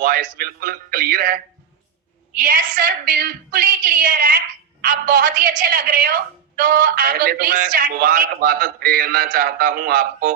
Voice बिल्कुल clear है? Yes sir, बिल्कुल ही क्लियर है। आप बहुत ही अच्छे लग रहे हो। तो आप पहले तो मैं मुबारकबाद देना चाहता हूँ आपको।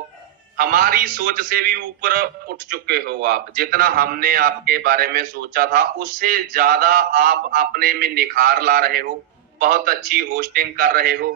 हमारी सोच से भी ऊपर उठ चुके हो आप। जितना हमने आपके बारे में सोचा था उससे ज्यादा आप अपने में निखार ला रहे हो। बहुत अच्छी होस्टिंग कर रहे हो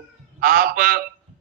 आप।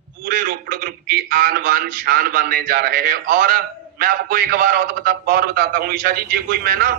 पूरे रोपड़ ग्रुप की आन बान शान बनने जा रहे हैं। और मैं आपको एक बार और बताता हूँ ईशा जी, जे कोई मैं ना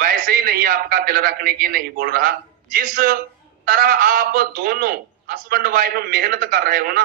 वैसे ही नहीं आपका दिल रखने की नहीं बोल रहा। जिस तरह आप दोनों हस्बैंड वाइफ मेहनत कर रहे हो ना,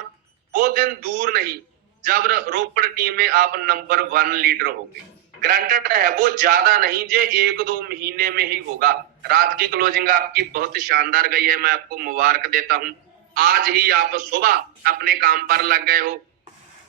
वो दिन दूर नहीं जब रोपड़ टीम में आप नंबर 1 लीडर होंगे। ग्रांटेड है वो ज्यादा नहीं, जे 1-2 महीने में ही होगा। रात की क्लोजिंग आपकी बहुत शानदार गई है, मैं आपको मुबारक देता हूँ। आज ही आप सुबह अपने काम पर लग गए हो,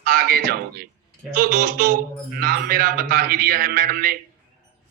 आगे जाओगे। तो दोस्तों, नाम मेरा बता ही दिया है मैडम ने,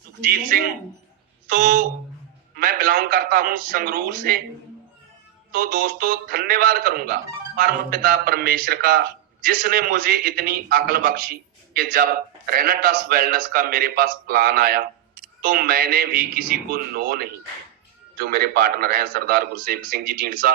सुखजीत सिंह। तो मैं बिलोंग करता हूँ संगरूर से। तो दोस्तों, धन्यवाद करूंगा परम पिता परमेश्वर का, जिसने मुझे इतनी अकल बख्शी कि जब रेनाटस वेलनेस का मेरे पास प्लान आया तो मैंने भी किसी को नो नहीं। जो मेरे पार्टनर हैं सरदार गुरसेवक सिंह जी ढींडसा,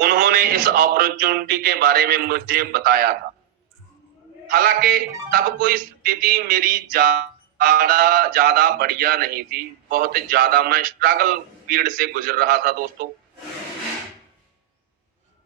उन्होंने इस अपॉर्चुनिटी के बारे में मुझे बताया था। हालांकि तब कोई स्थिति मेरी ज्यादा बढ़िया नहीं थी। बहुत ज्यादा मैं स्ट्रगल पीरियड से गुजर रहा था दोस्तों।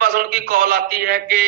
बस उनकी कॉल आती है कि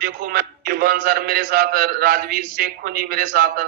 देखो, मैं इरफान सर मेरे साथ, राजवीर शेखों जी मेरे साथ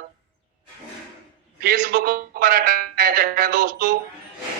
फेसबुक पर अटैच है दोस्तों।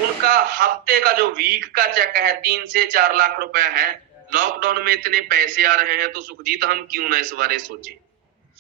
उनका हफ्ते का जो वीक का चेक है 3 से 4 लाख रुपए है। लॉकडाउन में इतने पैसे आ रहे हैं तो सुखजीत हम क्यों ना इस बारे सोचे।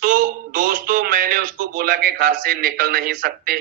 तो दोस्तों, मैंने उसको बोला कि घर से निकल नहीं सकते,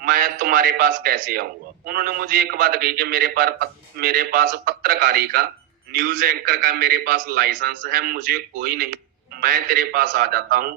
मैं तुम्हारे पास कैसे आऊंगा। उन्होंने मुझे एक बात कही कि मेरे पास पत्रकारी का, न्यूज एंकर का मेरे पास लाइसेंस है, मुझे कोई नहीं, मैं तेरे पास आ जाता हूँ।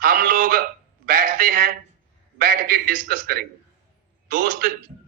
हम लोग बैठते हैं, बैठ के डिस्कस करेंगे। दोस्त,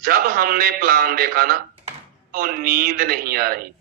जब हमने प्लान देखा ना तो नींद नहीं आ रही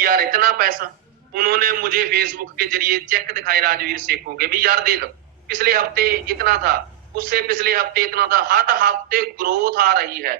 यार, इतना पैसा। उन्होंने मुझे फेसबुक के जरिए चेक दिखाए राजवीर शेखों के भी, यार देख पिछले हफ्ते इतना था, उससे पिछले हफ्ते इतना था। हर हफ्ते ग्रोथ आ रही है।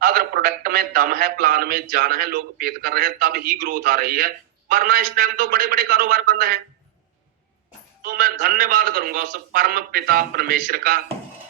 अगर प्रोडक्ट में दम है, प्लान में जान है, लोग पेद कर रहे हैं, तब ही ग्रोथ आ रही है, वरना इस टाइम तो बड़े बड़े कारोबार बंद हैं। तो मैं धन्यवाद करूंगा उस परम पिता परमेश्वर का,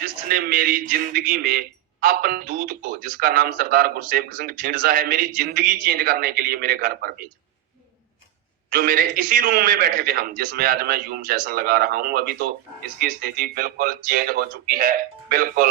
जिसने मेरी जिंदगी में अपने दूत को, जिसका नाम सरदार गुरसेवक सिंह ढींडसा है, मेरी जिंदगी चेंज करने के लिए मेरे घर पर भेजा। जो मेरे इसी रूम में बैठे थे हम, जिसमें आज मैं जूम सेशन लगा रहा हूँ। अभी तो इसकी स्थिति बिल्कुल चेंज हो चुकी है, बिल्कुल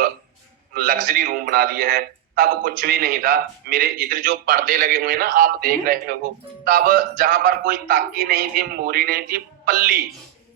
लग्जरी रूम बना दिए हैं। तब कुछ भी नहीं था। मेरे इधर जो पर्दे लगे हुए ना, आप देख रहे हो, तब जहां पर कोई ताकी नहीं थी, मोरी नहीं थी, पल्ली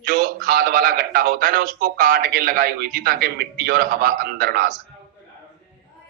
जो खाद वाला गट्टा होता है ना, उसको काट के लगाई हुई थी ताकि मिट्टी और हवा अंदर ना आ सके।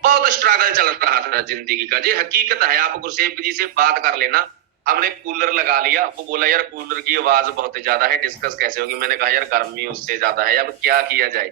बहुत स्ट्रगल चल रहा था जिंदगी का, जी हकीकत है। आप गुरसेवक जी से बात कर लेना। हमने कूलर लगा लिया। वो बोला यार कूलर की आवाज बहुत ज्यादा है, डिस्कस कैसे होगी। मैंने कहा यार गर्मी उससे ज्यादा है, अब क्या किया जाए।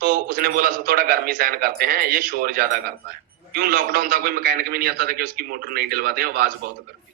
तो उसने बोला थोड़ा गर्मी सहन करते हैं, ये शोर ज्यादा करता है। क्यों, लॉकडाउन था, कोई मैकेनिक भी नहीं आता था कि उसकी मोटर नहीं डलवाते हैं, आवाज बहुत करती।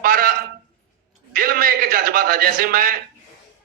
पर दिल में एक जज्बा था, जैसे मैं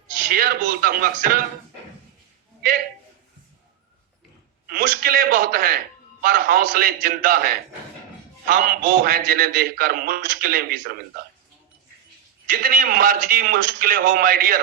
शेयर बोलता हूं अक्सर कि मुश्किलें बहुत हैं पर हौसले जिंदा हैं। हम वो हैं जिन्हें देखकर मुश्किलें भी शर्मिंदा है। जितनी मर्जी मुश्किलें हो माय डियर,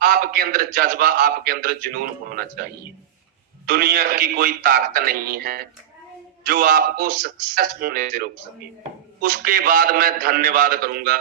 आपके अंदर जज्बा, आपके अंदर जुनून होना चाहिए। दुनिया की कोई ताकत नहीं है जो आपको सक्सेस होने से रोक सके। उसके बाद मैं धन्यवाद करूंगा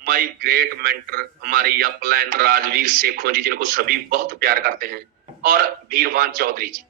माय ग्रेट मेंटर, हमारी अपलाइन राजवीर शेखों जी, जिनको सभी बहुत प्यार करते हैं, और भीरवान चौधरी जी।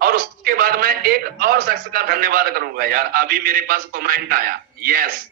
और उसके बाद मैं एक और शख्स का धन्यवाद करूंगा यार। अभी मेरे पास कमेंट आया, यस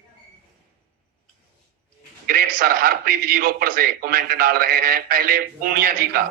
ग्रेट सर, हरप्रीत जी रोपड़ से कमेंट डाल रहे हैं। पहले पूनिया जी का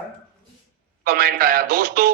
कमेंट आया। दोस्तों,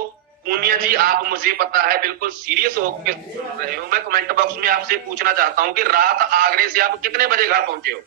पूनिया जी, आप मुझे पता है बिल्कुल सीरियस होकर सुन रहे हो। मैं कमेंट बॉक्स में आपसे पूछना चाहता हूं कि रात आगरे से आप कितने बजे घर पहुंचे हो?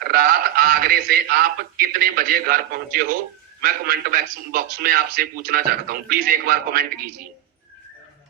रात आगरे से आप कितने बजे घर पहुंचे हो? मैं कमेंट बॉक्स में आपसे पूछना चाहता हूं, प्लीज एक बार कमेंट कीजिए।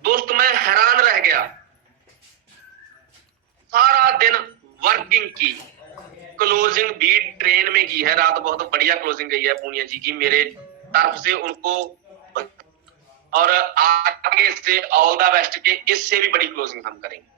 दोस्त, मैं हैरान रह गया। सारा दिन वर्किंग की, क्लोजिंग भी ट्रेन में की है। रात बहुत बढ़िया क्लोजिंग गई है पूनिया जी की। मेरे तरफ से उनको और आगे से ऑल द बेस्ट के इससे भी बड़ी क्लोजिंग हम करेंगे।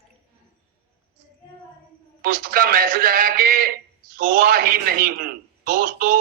उसका मैसेज आया कि सोया ही नहीं हूं। दोस्तों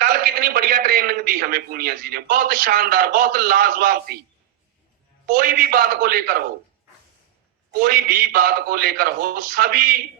कल कितनी बढ़िया ट्रेनिंग दी हमें पूनिया जी ने, बहुत शानदार, बहुत लाजवाब थी। कोई भी बात को लेकर हो, कोई भी बात को लेकर हो, सभी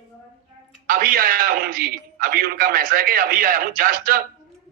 अभी आया हूं जी, अभी उनका मैसेज है कि अभी आया हूं, जस्ट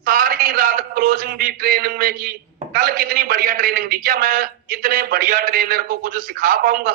सारी रात क्लोजिंग भी ट्रेनिंग में की। कल कितनी बढ़िया ट्रेनिंग दी। क्या मैं इतने बढ़िया ट्रेनर को कुछ सिखा पाऊंगा?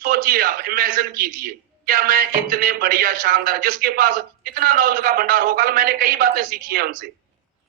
सोचिए आप, इमेजिन कीजिए, क्या मैं इतने बढ़िया शानदार, जिसके पास इतना नॉलेज का भंडार हो, कल मैंने कई बातें सीखी हैं उनसे,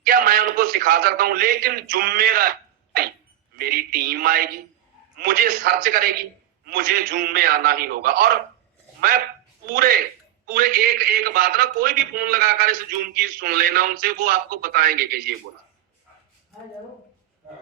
क्या मैं उनको सिखा सकता हूं? लेकिन जिम्मेदारी, मेरी टीम आएगी, मुझे सर्च करेगी, मुझे जूम में आना ही होगा। और मैं पूरे एक एक बात ना, कोई भी फोन लगाकर इस जूम की सुन लेना उनसे, वो आपको बताएंगे कि ये बोला।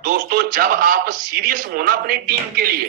दोस्तों जब आप सीरियस हो ना अपनी टीम के लिए,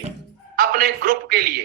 अपने ग्रुप के लिए,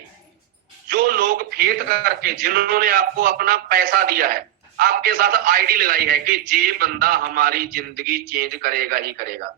जो लोग फेथ करके, जिन्होंने आपको अपना पैसा दिया है, आपके साथ आईडी लगाई है कि ये बंदा हमारी जिंदगी चेंज करेगा ही करेगा,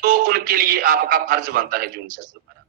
तो उनके लिए आपका फर्ज बनता है जूम सेशन पर।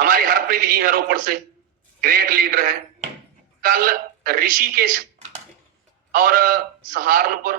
हमारी हरप्रीत जी है रोपड़ से, ग्रेट लीडर है। कल ऋषिकेश और सहारनपुर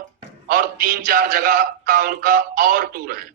और 3-4 जगह का उनका और टूर है,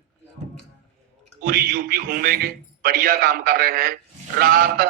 पूरी यूपी घूमेंगे, बढ़िया काम कर रहे हैं। रात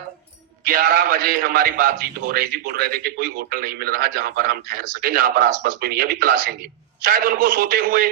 11 बजे हमारी बातचीत हो रही थी, बोल रहे थे कि कोई होटल नहीं मिल रहा जहां पर हम ठहर सके, जहां पर आसपास कोई नहीं है, अभी तलाशेंगे। शायद उनको सोते हुए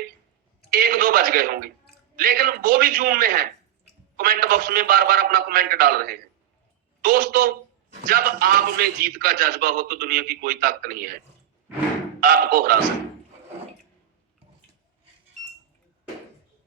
1-2 बज गए होंगे, लेकिन वो भी जूम में है, कमेंट बॉक्स में बार बार अपना कमेंट डाल रहे हैं। दोस्तों जब आप में जीत का जज्बा हो तो दुनिया की कोई ताकत नहीं है आपको हरा सकती।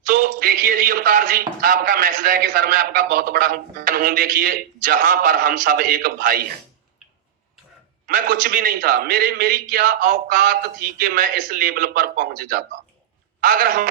तो देखिए जी अवतार जी, आपका मैसेज है कि सर मैं आपका बहुत बड़ा फैन हूं। देखिए जहां पर हम सब एक भाई हैं, मैं कुछ भी नहीं था, मेरी क्या औकात थी कि मैं इस लेवल पर पहुंच जाता। अगर हम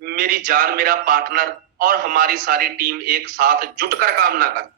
मेरी जान, मेरा पार्टनर और हमारी सारी टीम एक साथ जुटकर काम ना कर,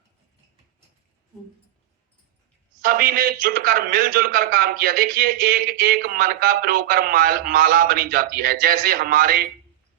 सभी ने जुटकर मिलजुल कर काम किया। देखिए एक एक मन का प्रयोग कर माला बनी जाती है। जैसे हमारे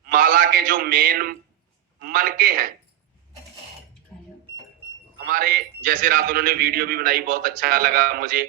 माला के जो मेन मनके हैं, हमारे जैसे रात उन्होंने वीडियो भी बनाई, बहुत अच्छा लगा मुझे।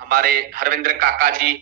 हमारे हरविंद्र काका जी,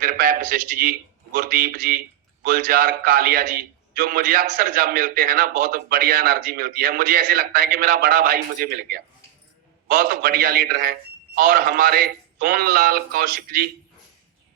निर्भय वशिष्ठ जी, गुरदीप जी, गुलजार कालिया जी, जो मुझे अक्सर जब मिलते हैं ना, बहुत बढ़िया एनर्जी मिलती है। मुझे ऐसे लगता है कि मेरा बड़ा भाई मुझे मिल गया। बहुत बढ़िया लीडर हैं। और हमारे सोनलाल कौशिक जी,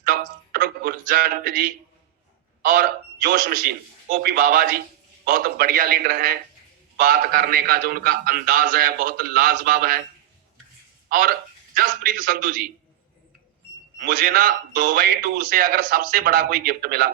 डॉक्टर गुरजंट जी और जोश मशीन ओपी बाबा जी, बहुत बढ़िया लीडर हैं। बात करने का जो उनका अंदाज है बहुत लाजवाब है। और जसप्रीत संधू जी, मुझे ना दुबई टूर से अगर सबसे बड़ा कोई गिफ्ट मिला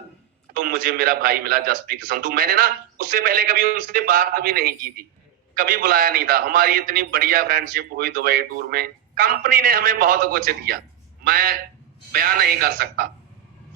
तो मुझे मेरा भाई मिला जसप्रीत संधू। मैंने ना उससे पहले कभी उनसे बात भी नहीं की थी, कभी बुलाया नहीं था। हमारी इतनी बढ़िया फ्रेंडशिप हुई दुबई टूर में। कंपनी ने हमें बहुत कुछ दिया, मैं बयान नहीं कर सकता।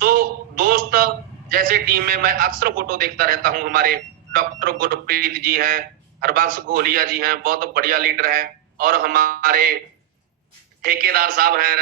तो दोस्त जैसे टीम में मैं अक्सर फोटो देखता रहता हूं। हमारे डॉक्टर गुरप्रीत जी हैं, हरबंश गोलिया जी हैं, बहुत बढ़िया लीडर हैं। और हमारे ठेकेदार साहब हैं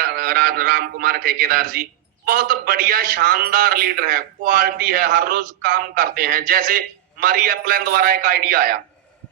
राम कुमार ठेकेदार जी, बहुत बढ़िया शानदार लीडर है, क्वालिटी है, हर रोज काम करते हैं। जैसे मारिया प्लान द्वारा एक आइडिया आया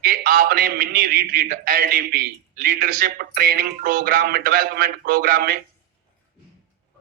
कि आपने mini retreat LDP leadership training program में, डेवलपमेंट प्रोग्राम में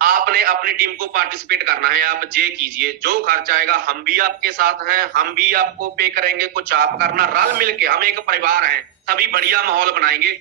आपने अपनी टीम को पार्टिसिपेट करना है। आप जे कीजिए, जो खर्च आएगा हम भी आपके साथ हैं, हम भी आपको पे करेंगे, कुछ आप करना, रल मिलके हम एक परिवार हैं, सभी बढ़िया माहौल बनाएंगे।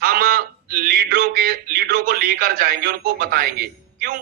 हम लीडरों को लेकर जाएंगे, उनको बताएंगे। क्यों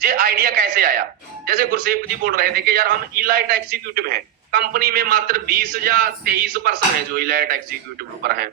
ये आइडिया कैसे आया? जैसे गुरसेप जी बोल रहे थे कि यार हम इलाइट एग्जीक्यूटिव हैं, कंपनी में मात्र 20 या 23% है जो इलाइट एग्जीक्यूटिव पर हैं।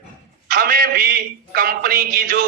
हमें भी कंपनी की जो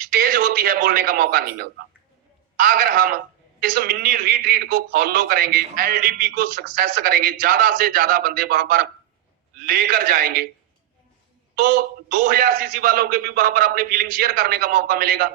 स्टेज होती है बोलने का मौका नहीं मिलता। अगर हम इस मिनी रिट्रीट को फॉलो करेंगे, LDP को सक्सेस करेंगे, ज्यादा से ज्यादा बंदे वहां पर लेकर जाएंगे, तो 2000 सीसी वालों के भी वहां पर अपनी फीलिंग शेयर करने का मौका मिलेगा,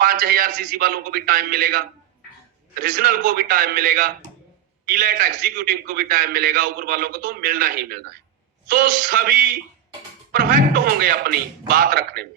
5000 सीसी वालों को भी टाइम मिलेगा, रीजनल को भी टाइम मिलेगा, इलाइट एग्जीक्यूटिव को भी टाइम मिलेगा, ऊपर वालों को तो मिलना ही मिलना है। तो सभी परफेक्ट होंगे अपनी बात रखने में।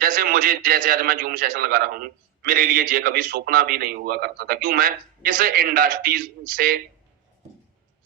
जैसे आज मैं जूम सेशन लगा रहा हूं, मेरे लिए ये कभी सपना भी नहीं हुआ करता था। क्यों? मैं इस इंडस्ट्री से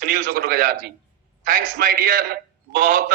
सुनील शुक्रगुजार जी, थैंक्स माय डियर। बहुत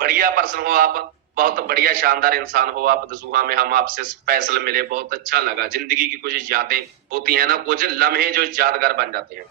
बढ़िया पर्सन हो आप, बहुत बढ़िया शानदार इंसान हो आप। दसूहा में हम आपसे स्पेशल मिले, बहुत अच्छा लगा। जिंदगी की कुछ यादें होती है ना, कुछ लम्हे जो यादगार बन जाते हैं।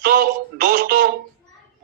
तो दोस्तों,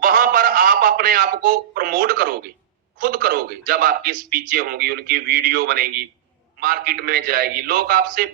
वहां पर आप अपने आप को प्रमोट करोगे, खुद करोगे। जब आपकी स्पीचें होंगी, उनकी वीडियो बनेगी, मार्केट में जाएगी, लोग आपसे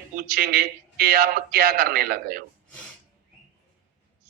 पूछेंगे कि आप क्या करने लग गए हो।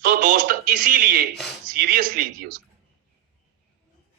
तो दोस्त, इसीलिए सीरियस लीजिए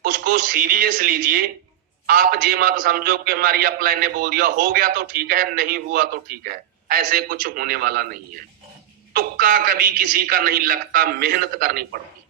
उसको सीरियस लीजिए। आप ये मत समझो कि हमारी अपलाइन ने बोल दिया, हो गया तो ठीक है, नहीं हुआ तो ठीक है। ऐसे कुछ होने वाला नहीं है। तुक्का कभी किसी का नहीं लगता, मेहनत करनी पड़ती।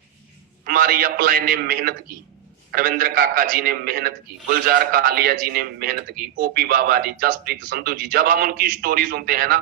हमारी अपलाइन ने मेहनत की, रविंद्र काका जी ने मेहनत की, गुलजार कालिया जी ने मेहनत की, ओपी बाबा जी, जसप्रीत संधू जी। जब हम उनकी स्टोरी सुनते हैं ना,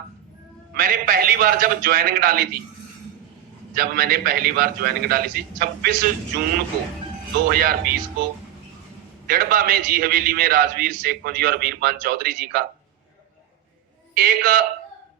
मैंने पहली बार जब ज्वाइनिंग डाली थी, 26 जून को 2020 को दिड़बा में जी हवेली में राजवीर सेखों जी और वीरपान चौधरी जी का एक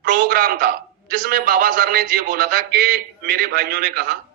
प्रोग्राम था, जिसमें बाबा सर ने ये बोला था कि मेरे भाइयों ने कहा,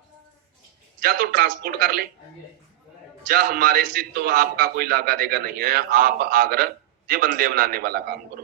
जा तो ट्रांसपोर्ट कर ले, जा हमारे से तो आपका कोई लागा देगा नहीं है, आप आगर ये बंदे बनाने वाला काम करो।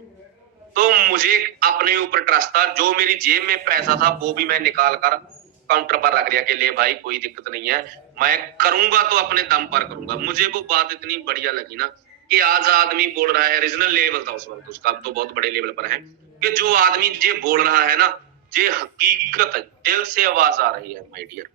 तो मुझे अपने ऊपर ट्रस्ट था, जो मेरी जेब में पैसा था वो भी मैं निकाल कर काउंटर पर रख दिया कि ले भाई, कोई दिक्कत नहीं है, मैं करूंगा तो अपने दम पर करूंगा। मुझे वो बात इतनी बढ़िया लगी ना, कि आज आदमी बोल रहा है, रीजनल लेवल था उस वक्त उसका, तो बहुत बड़े लेवल पर है, कि जो आदमी ये बोल रहा है ना, ये हकीकत दिल से आवाज आ रही है माय डियर।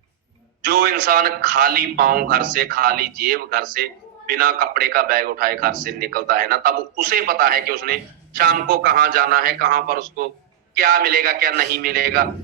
जो इंसान खाली पांव घर से, खाली जेब घर से, बिना कपड़े का बैग उठाए घर से निकलता है ना, तब उसे पता है कि उसने शाम को कहाँ जाना है, कहाँ पर उसको क्या मिलेगा, क्या नहीं मिलेगा।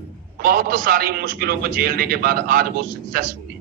बहुत सारी मुश्किलों को झेलने के बाद आज वो सक्सेस हुए।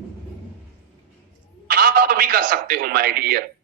आप भी कर सकते हो माय डियर,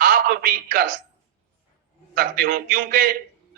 आप भी कर सकते हो, क्योंकि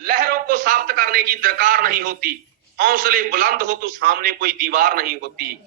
लहरों को साफ्त करने की दरकार नहीं होती। हौसले बुलंद हो तो सामने कोई दीवार नहीं होती।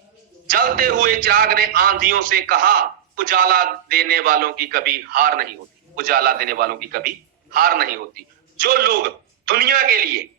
जलते हुए चिराग ने आंधियों से कहा, उजाला देने वालों की कभी हार नहीं होती, उजाला देने वालों की कभी हार नहीं होती। जो लोग दुनिया के लिए,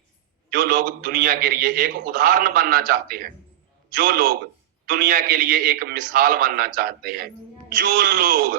जो लोग दुनिया के लिए एक उदाहरण बनना चाहते हैं, जो लोग दुनिया के लिए एक मिसाल बनना चाहते हैं, जो लोग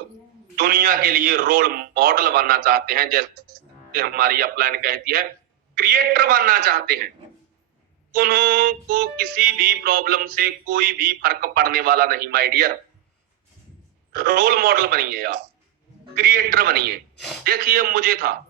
दुनिया के लिए रोल मॉडल बनना चाहते हैं, जैसे हमारी अपलाइन कहती है, क्रिएटर बनना चाहते हैं, उनको किसी भी प्रॉब्लम से कोई भी फर्क पड़ने वाला नहीं माय डियर। रोल मॉडल बनिए आप, क्रिएटर बनिए। देखिए, मुझे था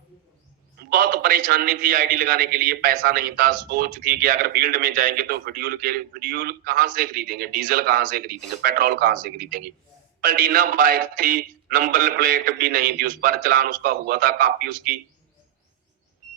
बहुत परेशानी थी आईडी लगाने के लिए, पैसा नहीं था। सोच थी कि अगर फील्ड में जाएंगे तो फ्यूल कहां से खरीदेंगे, डीजल कहां से खरीदेंगे, पेट्रोल कहां से खरीदेंगे। पलटीना बाइक थी, नंबर प्लेट भी नहीं थी उस पर, चलान उसका हुआ था, कापी उसकी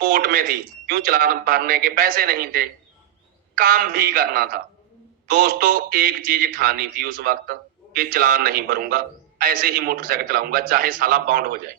कोर्ट में थी, क्यों चलान भरने के पैसे नहीं थे, काम भी करना था। दोस्तों, एक चीज ठानी थी उस वक्त कि चलान नहीं भरूंगा, ऐसे ही मोटरसाइकिल चलाऊंगा, चाहे साला बाउंड हो जाए।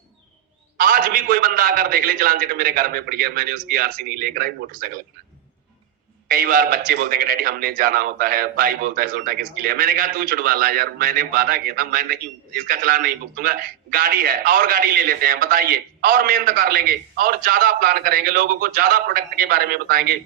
आज भी कोई बंदा आकर देख ले, चलान चिट मेरे घर में पड़ी है, मैंने उसकी आरसी नहीं लेकर आई, मोटरसाइकिल अपना। कई बार बच्चे बोलते हैं कि डैडी हमने जाना होता है, भाई बोलता है सोटा किसके लिए। मैंने कहा तू छुड़वा ला यार, मैंने वादा किया था, मैं नहीं इसका चलान नहीं भुगतूंगा। गाड़ी है और गाड़ी ले लेते हैं, बताइए, और मेहनत कर लेंगे और ज्यादा प्लान करेंगे, लोगों को ज्यादा प्रोडक्ट के बारे में बताएंगे।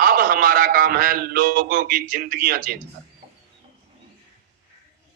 अब हमारा काम है लोगों की जिंदगियां चेंज करना।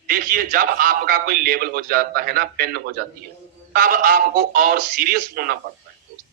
देखिए, जब आपका कोई लेवल हो जाता है ना, पेन हो जाती है, तब आपको और सीरियस होना पड़ता है दोस्त।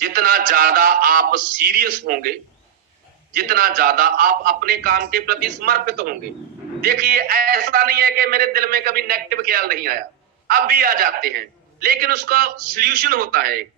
जितना ज्यादा आप सीरियस होंगे, जितना ज्यादा आप अपने काम के प्रति समर्पित होंगे। देखिए, ऐसा नहीं है कि मेरे दिल में कभी नेगेटिव ख्याल नहीं आया, अब भी आ जाते हैं, लेकिन उसका सॉल्यूशन होता है।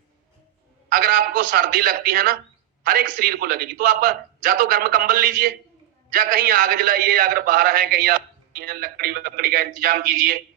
अगर आपको सर्दी लगती है ना, हर एक शरीर को लगेगी, तो आप या तो गर्म कंबल लीजिए, या कहीं आग जलाइए, अगर बाहर है कहीं आप लकड़ी वकड़ी का इंतजाम कीजिए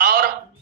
और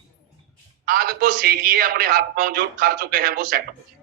आग को सेकिए, अपने हाथ पांव जो ठर चुके हैं वो सेट हो जाए।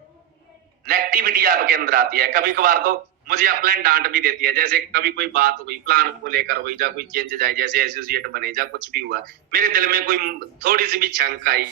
नेगेटिविटी आपके अंदर आती है। कभी कभार तो मुझे अपलाइन डांट भी देती है, जैसे कभी कोई बात हुई, प्लान को लेकर हुई, या कोई चेंज जाए, जैसे एसोसिएट बने, या कुछ भी हुआ, मेरे दिल में कोई थोड़ी सी भी शंक आई,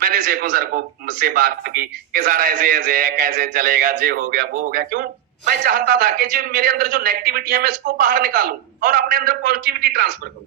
मैंने शेखों सर को से बात की कि सारा ऐसे ऐसे है, कैसे चलेगा, जे हो गया वो हो गया। क्यों? मैं चाहता था कि जो मेरे अंदर जो नेगेटिविटी है मैं इसको बाहर निकालूं और अपने अंदर पॉजिटिविटी ट्रांसफर करूं।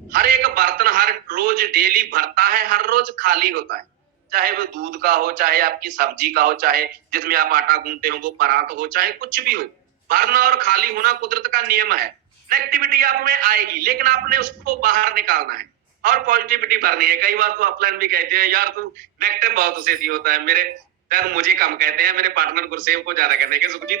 हर एक बर्तन हर रोज डेली भरता है, हर रोज खाली होता है, चाहे वो दूध का हो, चाहे आपकी सब्जी का हो, चाहे जिसमें आप आटा गूंथते हो वो परात हो, चाहे कुछ भी हो। भरना और खाली होना कुदरत का नियम है। नेगेटिविटी आप में आएगी, लेकिन आपने उसको बाहर निकालना है और पॉजिटिविटी भरनी है। कई बार तो अपलाइन भी कहते हैं यार तू नेगेटिव बहुत उसे होता है, मेरे यार मुझे कम कहते हैं, मेरे पार्टनर गुरसेव को ज्यादा कहते हैं कि सुखजीत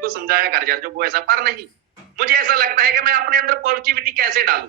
को समझाया कर यार जो वो ऐसा, पर नहीं, मुझे ऐसा लगता है कि मैं अपने अंदर पॉजिटिविटी कैसे डालूं।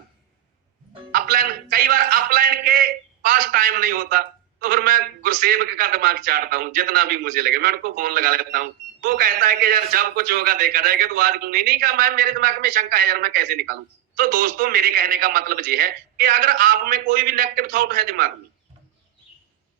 अपलाइन, कई बार अपलाइन के पास टाइम नहीं होता तो फिर मैं गुरसेव का दिमाग चाटता हूँ, जितना भी मुझे लगे मैं उनको फोन लगा लेता हूँ। वो कहता है कि यार जब कुछ होगा देखा जाएगा, तो आज नहीं कहा, मैं मेरे दिमाग में शंका है यार मैं कैसे निकालूं। तो दोस्तों मेरे कहने का मतलब ये है कि अगर आप में कोई भी नेगेटिव थॉट है दिमाग में,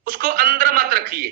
उसको अंदर मत रखिए,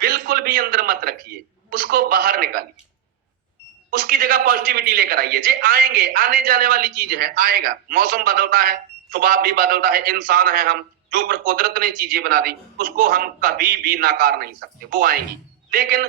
बिल्कुल भी अंदर मत रखिए, उसको बाहर निकालिए, उसकी जगह पॉजिटिविटी लेकर आइए। जे आएंगे, आने जाने वाली चीज है, आएगा। मौसम बदलता है, स्वभाव भी बदलता है, इंसान है हम, जो पर कुदरत ने चीजें बना दी उसको हम कभी भी नकार नहीं सकते, वो आएंगी। लेकिन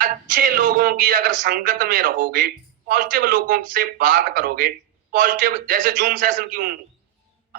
अच्छे लोगों की अगर संगत में रहोगे, पॉजिटिव लोगों से बात करोगे, पॉजिटिव, जैसे जूम सेशन क्यों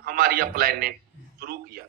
हमारी अपलाइन ने शुरू किया,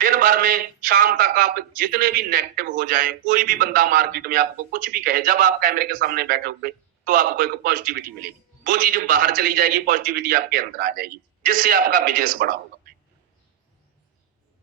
दिन भर में शाम तक आप जितने भी नेगेटिव हो जाएं, कोई भी बंदा मार्केट में आपको कुछ भी कहे, जब आप कैमरे के सामने बैठे होंगे तो आपको एक पॉजिटिविटी मिलेगी, वो चीज बाहर चली जाएगी, पॉजिटिविटी आपके अंदर आ जाएगी, जिससे आपका बिजनेस बड़ा होगा।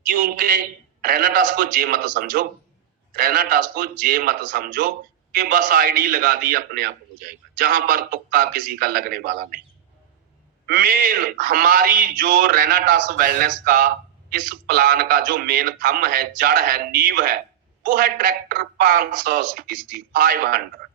क्योंकि रेनाटास को जे मत समझो, रेनाटास को जे मत समझो कि बस आईडी लगा दी अपने आप हो जाएगा, जहां पर तुक्का किसी का लगने वाला नहीं। मेन हमारी जो रेनाटास वेलनेस का इस प्लान का जो मेन थंब है, जड़ है, नींव है, वो है ट्रैक्टर 500 सीसी 500।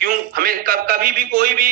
क्यों, हमें कभी भी कोई भी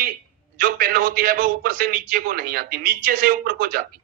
जो पेन होती है वो ऊपर से नीचे को नहीं आती, नीचे से ऊपर को जाती।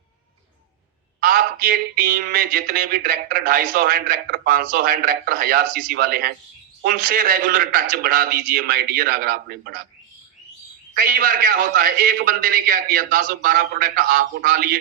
आपकी टीम में जितने भी डायरेक्टर 250 हैं, डायरेक्टर 500 हैं, डायरेक्टर 1000 सीसी वाले हैं, उनसे रेगुलर टच बढ़ा दीजिए माय डियर। अगर आपने बढ़ा, कई बार क्या होता है, एक बंदे ने क्या किया, 10-12 प्रोडक्ट आप उठा लिए,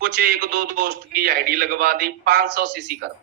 कुछ एक दो दोस्त की आईडी लगवा दी, 500 सीसी कर,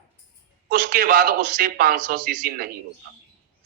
उसके बाद उससे 500 सीसी नहीं होता।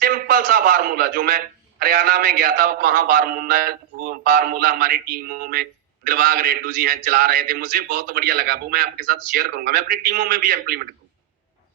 सिंपल सा फार्मूला, जो मैं हरियाणा में गया था वहां फार्मूला हमारी टीमों में दिलबाग रेड्डू जी हैं चला रहे थे, मुझे बहुत बढ़िया लगा, वो मैं आपके साथ शेयर करूंगा, मैं अपनी टीमों में भी इम्प्लीमेंट करूंगा।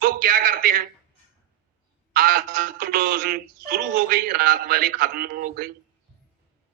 वो क्या करते हैं, आज क्लोजिंग शुरू हो गई, रात वाली खत्म हो गई,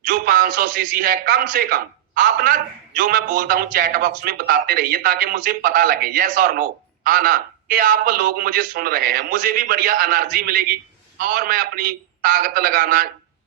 जो 500 सीसी है कम से कम आप ना, जो मैं बोलता हूँ चैट बॉक्स में बताते रहिए ताकि मुझे पता लगे यस और नो, हाँ ना, कि आप लोग मुझे सुन रहे हैं, मुझे भी बढ़िया एनर्जी मिलेगी और मैं अपनी ताकत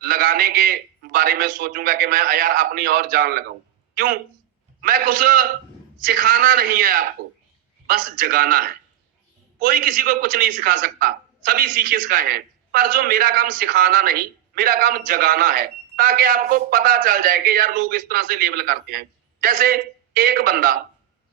लगाने के बारे में सोचूंगा कि मैं यार अपनी और जान लगाऊं। क्यों, मैं कुछ सिखाना नहीं है आपको, बस जगाना है। कोई किसी को कुछ नहीं सिखा सकता, सभी सीखे सिखाए हैं, पर जो मेरा काम सिखाना नहीं, मेरा काम जगाना है, ताकि आपको पता चल जाए कि यार लोग इस तरह से लेबल करते हैं। जैसे एक बंदा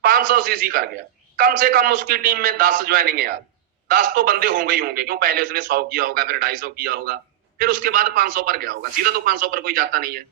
500 सीसी कर गया, कम से कम उसकी टीम में 10 ज्वाइनिंग है यार, 10 तो बंदे होंगे ही होंगे, क्यों, पहले उसने 100 किया होगा, फिर 250 किया होगा, फिर उसके बाद 500 पर गया होगा, सीधा तो 500 पर कोई जाता नहीं है।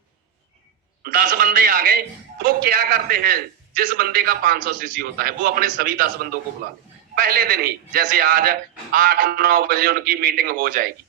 10 बंदे आ गए, वो क्या करते हैं, जिस बंदे का 500 सीसी होता है वो अपने सभी 10 बंदों को बुला लेते हैं पहले दिन ही, जैसे आज 8-9 बजे उनकी मीटिंग हो जाएगी,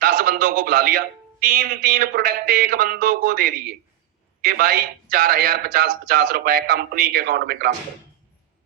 10 बंदों को बुला लिया, 3-3 प्रोडक्ट एक बंदों को दे दिए कि भाई 4050 रुपए कंपनी के अकाउंट में ट्रांसफर,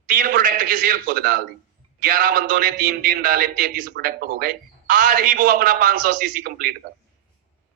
3 प्रोडक्ट की सेल खुद डाल दी, 11 बंदों ने 3-3 डाले, 33 प्रोडक्ट हो गए। आज ही वो अपना 500 सीसी कंप्लीट कर,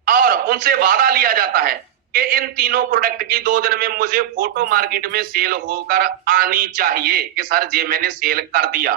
और उनसे वादा लिया जाता है कि इन तीनों प्रोडक्ट की 2 दिन में मुझे फोटो मार्केट में सेल होकर आनी चाहिए कि सर जे मैंने सेल कर दिया।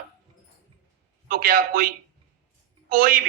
तो क्या कोई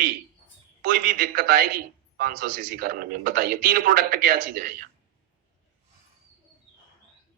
भी दिक्कत आएगी 500 सीसी करने में, बताइए, 3 प्रोडक्ट क्या चीज है यार,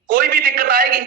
कोई भी दिक्कत आएगी?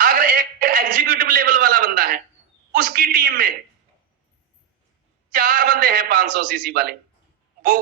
अगर एक एग्जीक्यूटिव लेवल वाला बंदा है, उसकी टीम में 4 बंदे हैं 500 सीसी वाले, वो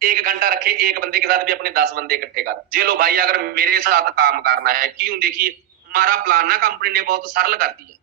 1 घंटा रखे, एक बंदे के साथ भी अपने 10 बंदे इकट्ठे कर, जे लो भाई अगर मेरे साथ काम करना है, क्यों, देखिए हमारा प्लान ना कंपनी ने बहुत सरल कर दिया।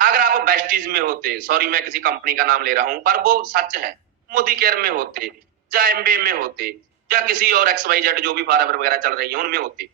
अगर आप बेस्टीज में होते, सॉरी मैं किसी कंपनी का नाम ले रहा हूं पर वो सच है, मोदी केयर में होते, या एमबे में होते, या किसी और XYZ जो भी फॉरएवर वगैरह चल रही है उनमें होते,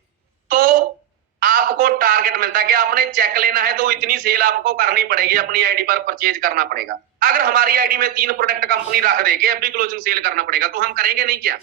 तो आपको टारगेट मिलता है कि आपने चेक लेना है तो इतनी सेल आपको करनी पड़ेगी, अपनी आईडी पर परचेज करना पड़ेगा। अगर हमारी आईडी में 3 प्रोडक्ट कंपनी रख दे के एवरी क्लोजिंग सेल करना पड़ेगा, तो हम करेंगे नहीं क्या?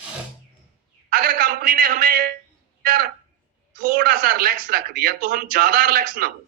अगर कंपनी ने हमें यार थोड़ा सा रिलैक्स रख दिया तो हम ज्यादा रिलैक्स ना हो।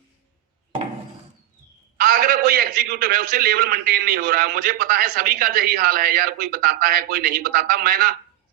अगर कोई एग्जीक्यूटिव है उससे लेवल मेंटेन नहीं हो रहा है, मुझे पता है सभी का यही हाल है यार, कोई बताता है कोई नहीं बताता, मैं ना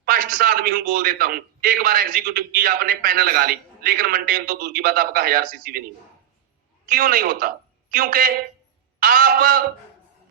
स्पष्ट सा आदमी हूँ, बोल देता हूँ। एक बार एग्जीक्यूटिव की आपने पेन लगा ली, लेकिन मेंटेन तो दूर की बात, आपका 1000 सीसी भी नहीं होता। क्यों नहीं होता? क्योंकि आप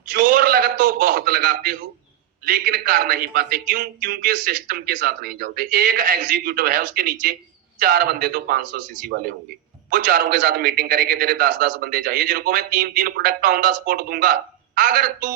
जोर लगा तो बहुत लगाते हो, लेकिन कर नहीं पाते। क्यों? क्योंकि सिस्टम के साथ नहीं चलते। एक एग्जीक्यूटिव है, उसके नीचे 4 बंदे तो 500 सीसी वाले होंगे, वो चारों के साथ मीटिंग करेंगे, तेरे 10-10 बंदे चाहिए जिनको मैं 3-3 प्रोडक्ट ऑन द स्पॉट दूंगा। अगर तू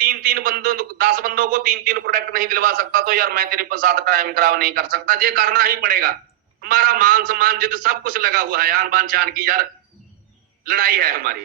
3-3 बंदों 10 बंदों को 3-3 प्रोडक्ट नहीं दिलवा सकता तो यार मैं तेरे साथ टाइम खराब नहीं कर सकता, ये करना ही पड़ेगा। हमारा मान सम्मान जिद सब कुछ लगा हुआ है, आन बान शान की यार लड़ाई है हमारी।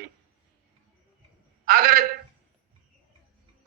अगर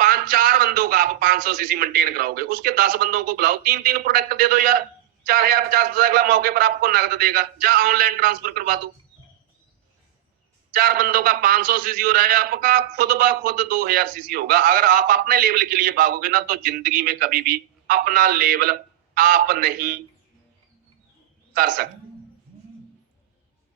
5-4 बंदों का आप 500 सीसी मेंटेन कराओगे, उसके 10 बंदों को बुलाओ, 3-3 प्रोडक्ट दे दो यार, 4050 अगला मौके पर आपको नगद देगा, जा ऑनलाइन ट्रांसफर करवा दो। 4 बंदों का 500 सीसी हो रहा है, आपका खुद ब खुद 2000 सीसी होगा। अगर आप अपने लेवल के लिए भागोगे ना, तो जिंदगी में कभी भी अपना लेवल आप नहीं कर सकते।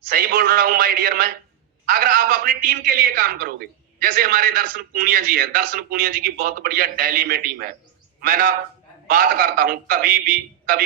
सही बोल रहा हूं माय डियर मैं? अगर आप अपनी टीम के लिए काम करोगे, जैसे हमारे दर्शन पूनिया जी है, दर्शन पूनिया जी की बहुत बढ़िया दिल्ली में टीम है। मैं ना बात करता हूं, कभी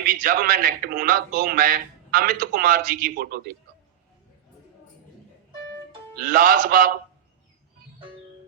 भी जब मैं नेगेटिव हूं ना, तो मैं अमित कुमार जी की फोटो देखता हूं। लाजवाब,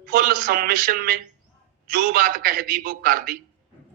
फुल सबमिशन में जो बात कह दी वो कर दी।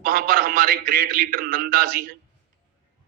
वहां पर हमारे ग्रेट लीडर नंदा जी हैं,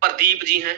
प्रदीप जी हैं,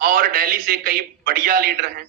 और दिल्ली से कई बढ़िया लीडर हैं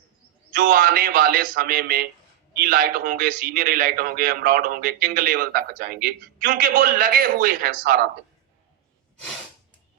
जो आने वाले समय में इलाइट होंगे, सीनियर इलाइट होंगे, एमराउड होंगे, किंग लेवल तक जाएंगे, क्योंकि वो लगे हुए हैं सारा दिन।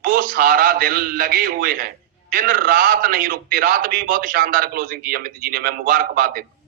वो सारा दिन लगे हुए हैं, दिन रात नहीं रुकते। रात भी बहुत शानदार क्लोजिंग की अमित जी ने, मैं मुबारकबाद देता हूं।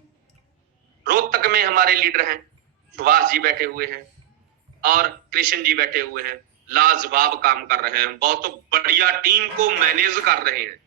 रोहतक में हमारे लीडर हैं, सुभाष जी बैठे हुए हैं और कृष्ण जी बैठे हुए हैं, लाजवाब काम कर रहे हैं, बहुत बढ़िया टीम को मैनेज कर रहे हैं।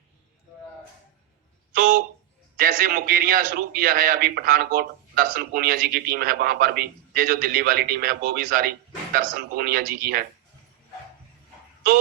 तो जैसे मुकेरियां शुरू किया है अभी पठानकोट, दर्शन पूनिया जी की टीम है, वहां पर भी ये जो दिल्ली वाली टीम है वो भी सारी दर्शन पूनिया जी की है। तो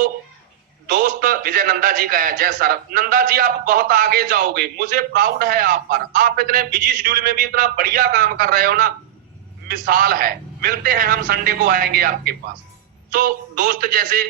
दोस्त विजय नंदा जी का है, जय सर नंदा जी, आप बहुत आगे जाओगे, मुझे प्राउड है आप पर। आप इतने बिजी शेड्यूल में भी इतना बढ़िया काम कर रहे हो ना, मिसाल है। मिलते हैं हम, संडे को आएंगे आपके पास। तो दोस्त जैसे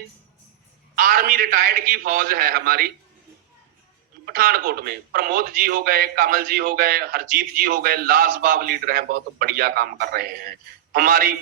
आर्मी रिटायर्ड की फौज है हमारी पठानकोट में, प्रमोद जी हो गए, कमल जी हो गए, हरजीत जी हो गए, लाजवाब लीडर हैं, बहुत बढ़िया काम कर रहे हैं। हमारी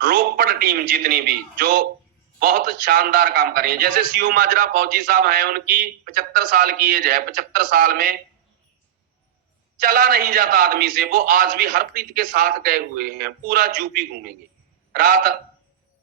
रोपड़ टीम जितनी भी जो बहुत शानदार काम कर रही है, जैसे सीओ माजरा फौजी साहब हैं, उनकी 75 साल की एज है, 75 साल में चला नहीं जाता आदमी से, वो आज भी हरप्रीत के साथ गए हुए हैं, पूरा यूपी घूमेंगे। रात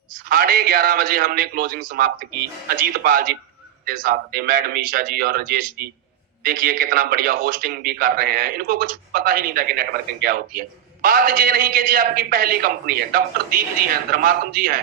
11:30 बजे हमने क्लोजिंग समाप्त की, अजीत पाल जी के साथ थे, मैडम ईशा जी और राजेश जी, देखिए कितना बढ़िया होस्टिंग भी कर रहे हैं। इनको कुछ पता ही नहीं था कि नेटवर्किंग क्या होती है। बात ये नहीं कि जी आपकी पहली कंपनी है, डॉक्टर दीप जी हैं, धर्मात्म जी हैं,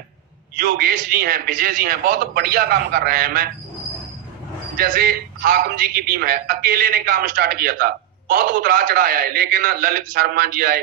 योगेश जी हैं, विजय जी हैं, बहुत बढ़िया काम कर रहे हैं। मैं जैसे हाकिम जी की टीम है, अकेले ने काम स्टार्ट किया था, बहुत उतरा चढ़ाया है, लेकिन ललित शर्मा जी आए,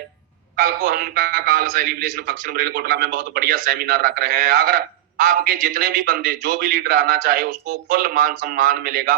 कल को हम उनका काल सेलिब्रेशन फंक्शन मरेलकोटला में बहुत बढ़िया सेमिनार रख रहे हैं। अगर आपके जितने भी बंदे, जो भी लीडर आना चाहे, उसको फुल मान सम्मान मिलेगा।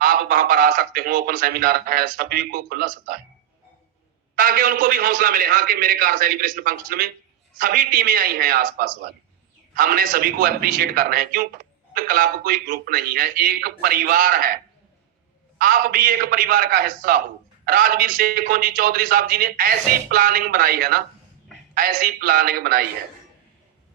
आप वहां पर आ सकते हो, ओपन सेमिनार है, सभी को खुला सत्ता है, ताकि उनको भी हौसला मिले। हाँ कि मेरे कार सेलिब्रेशन फंक्शन में सभी टीमें आई हैं आसपास वाली, हमने सभी को अप्रिशिएट करना है। क्यों? क्लब कोई ग्रुप नहीं है, एक परिवार है। आप भी एक परिवार का हिस्सा हो। राजवीर शेखों जी चौधरी साहब जी ने ऐसी प्लानिंग बनाई है ना, ऐसी प्लानिंग बनाई है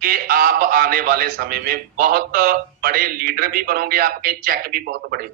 कि आप आने वाले समय में बहुत बड़े लीडर भी बनोगे, आपके चेक भी बहुत बड़े।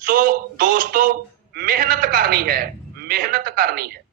सो दोस्तों, मेहनत करनी है, मेहनत करनी है,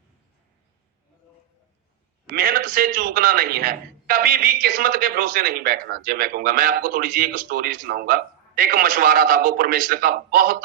मेहनत से चूकना नहीं है, कभी भी किस्मत के भरोसे नहीं बैठना। जो मैं कहूंगा, मैं आपको थोड़ी सी एक स्टोरी सुनाऊंगा। एक मशवारा था, वो परमेश्वर का बहुत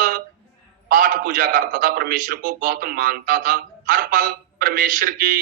पाठ पूजा करता था, परमेश्वर को बहुत मानता था, हर पल परमेश्वर की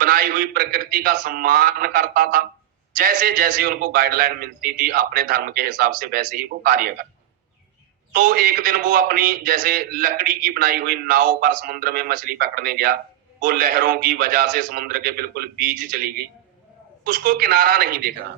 बनाई हुई प्रकृति का सम्मान करता था। जैसे जैसे उनको गाइडलाइन मिलती थी अपने धर्म के हिसाब से, वैसे ही वो कार्य करता। तो एक दिन वो अपनी जैसे लकड़ी की बनाई हुई नाव पर समुद्र में मछली पकड़ने गया, वो लहरों की वजह से समुद्र के बिल्कुल बीच चली गई, उसको किनारा नहीं दिख रहा।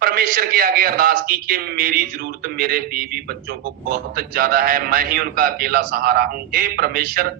परमेश्वर के आगे अरदास की कि मेरी जरूरत मेरे बीवी बच्चों को बहुत ज्यादा है, मैं ही उनका अकेला सहारा हूं, हे परमेश्वर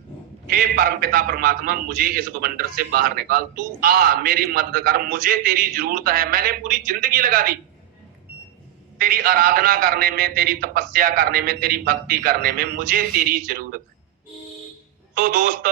हे परमपिता परमात्मा, मुझे इस बवंडर से बाहर निकाल, तू आ मेरी मदद कर, मुझे तेरी जरूरत है। मैंने पूरी जिंदगी लगा दी तेरी आराधना करने में, तेरी तपस्या करने में, तेरी भक्ति करने में, मुझे तेरी जरूरत है। तो दोस्त,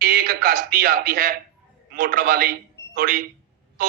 एक कश्ती आती है मोटर वाली थोड़ी, तो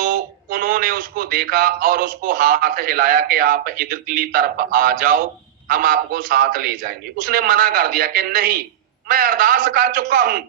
उन्होंने उसको देखा और उसको हाथ हिलाया कि आप इधरली तरफ आ जाओ, हम आपको साथ ले जाएंगे। उसने मना कर दिया कि नहीं, मैं अरदास कर चुका हूं,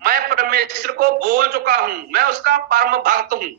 मैं परमेश्वर को बोल चुका हूं, मैं उसका परम भक्त हूं,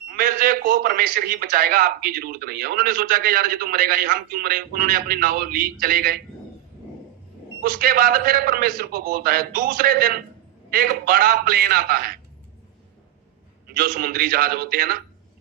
मेरे को परमेश्वर ही बचाएगा, आपकी जरूरत नहीं है। उन्होंने सोचा कि यार ये तो मरेगा ही, हम क्यों मरे। उन्होंने अपनी नाव ली, चले गए। उसके बाद फिर परमेश्वर को बोलता है। दूसरे दिन एक बड़ा प्लेन आता है, जो समुद्री जहाज होते हैं ना,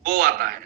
वो आता है।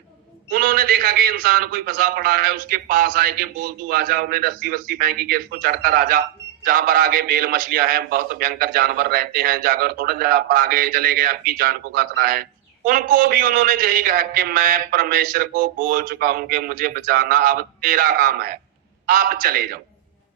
उन्होंने देखा कि इंसान कोई फंसा पड़ा है, उसके पास आए के बोल तू आ जा, उन्हें रस्सी वस्सी फेंकी के इसको चढ़कर आ जा, जहां पर आगे बेल मछलियां हैं, बहुत भयंकर जानवर रहते हैं, जाकर थोड़ा जा आगे चले गए, आपकी जान को खतरा है। उनको भी उन्होंने यही कहा कि मैं परमेश्वर को बोल चुका हूं कि मुझे बचाना अब तेरा काम है, आप चले जाओ।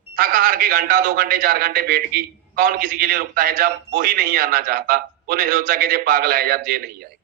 थक हार के घंटा 2 घंटे 4 घंटे बैठ की, कौन किसी के लिए रुकता है जब वो ही नहीं आना चाहता। उन्हें सोचा कि ये पागल है यार, ये नहीं आए।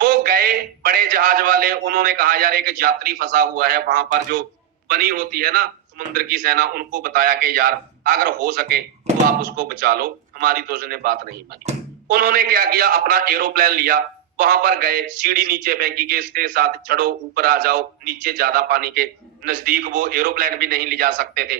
वो गए बड़े जहाज वाले, उन्होंने कहा यार एक यात्री फंसा हुआ है, वहां पर जो बनी होती है ना समुद्र की सेना, उनको बताया कि यार अगर हो सके तो आप उसको बचा लो, हमारी तो उसने बात नहीं मानी। उन्होंने क्या किया, अपना एरोप्लेन लिया, वहां पर गए, सीढ़ी नीचे फेंकी के इसके साथ चढ़ो, ऊपर आ जाओ, नीचे ज्यादा पानी के नजदीक वो एरोप्लेन भी नहीं ले जा सकते थे,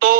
तो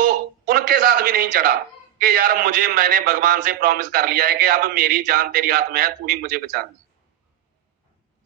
उनके साथ भी नहीं चढ़ा कि यार मुझे, मैंने भगवान से प्रॉमिस कर लिया है कि अब मेरी जान तेरी हाथ में है, तू ही मुझे बचाना।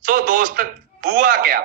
सो दोस्त, हुआ क्या,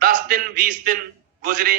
10 दिन 20 दिन गुजरे,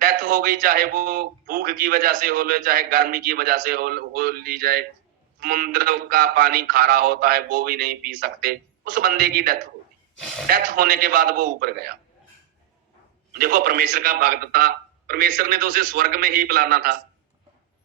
डेथ हो गई, चाहे वो भूख की वजह से हो ले, चाहे गर्मी की वजह से हो ली जाए, समुद्र का पानी खारा होता है, वो भी नहीं पी सकते। उस बंदे की डेथ हो गई। डेथ होने के बाद वो ऊपर गया। देखो, परमेश्वर का भक्त था, परमेश्वर ने तो उसे स्वर्ग में ही बुलाना था।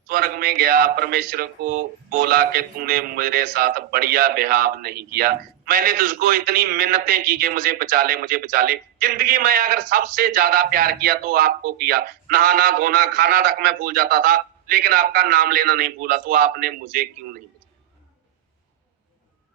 स्वर्ग में गया, परमेश्वर को बोला कि तूने मेरे साथ बढ़िया व्यवहार नहीं किया, मैंने तुझको इतनी मिन्नतें की कि मुझे बचा ले, मुझे बचा ले। जिंदगी में अगर सबसे ज्यादा प्यार किया तो आपको किया, नहाना धोना खाना तक मैं भूल जाता था, लेकिन आपका नाम लेना नहीं भूला, तो आपने मुझे क्यों नहीं बचाया।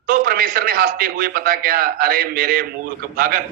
तो परमेश्वर ने हंसते हुए पता क्या, अरे मेरे मूर्ख भगत,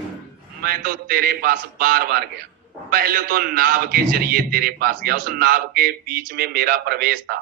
मैं तो तेरे पास बार बार गया, पहले तो नाव के जरिए तेरे पास गया, उस नाव के बीच में मेरा प्रवेश था,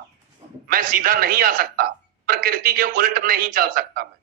मैं सीधा नहीं आ सकता, प्रकृति के उल्ट नहीं चल सकता मैं,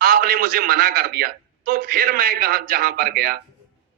आपने मुझे मना कर दिया। तो फिर मैं जहां पर गया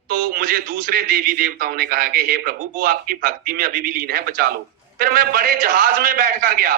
तो मुझे दूसरे देवी देवताओं ने कहा कि हे प्रभु, वो आपकी भक्ति में अभी भी लीन है, बचा लो। फिर मैं बड़े जहाज में बैठकर गया,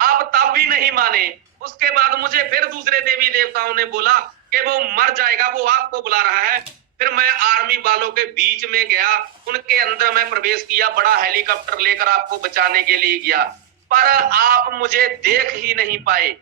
आप तब भी नहीं माने। उसके बाद मुझे फिर दूसरे देवी देवताओं ने बोला कि वो मर जाएगा, वो आपको बुला रहा है। फिर मैं आर्मी वालों के बीच में गया, उनके अंदर मैं प्रवेश किया, बड़ा हेलीकॉप्टर लेकर आपको बचाने के लिए गया, पर आप मुझे देख ही नहीं पाए।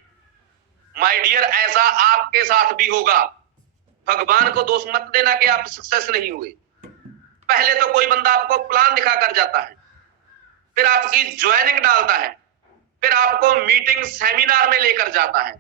माय डियर, ऐसा आपके साथ भी होगा। भगवान को दोष मत देना कि आप सक्सेस नहीं हुए। पहले तो कोई बंदा आपको प्लान दिखा कर जाता है, फिर आपकी ज्वाइनिंग डालता है, फिर आपको मीटिंग सेमिनार में लेकर जाता है,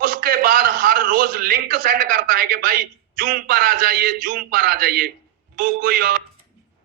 उसके बाद हर रोज लिंक सेंड करता है कि भाई जूम पर आ जाइए, जूम पर आ जाइए। वो कोई और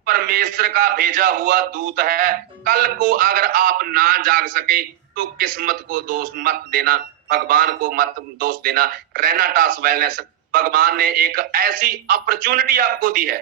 परमेश्वर का भेजा हुआ दूत है। कल को अगर आप ना जाग सके तो किस्मत को दोष मत देना, भगवान को मत दोष देना। रेनाटास वेलनेस, भगवान ने एक ऐसी अपॉर्चुनिटी आपको दी है,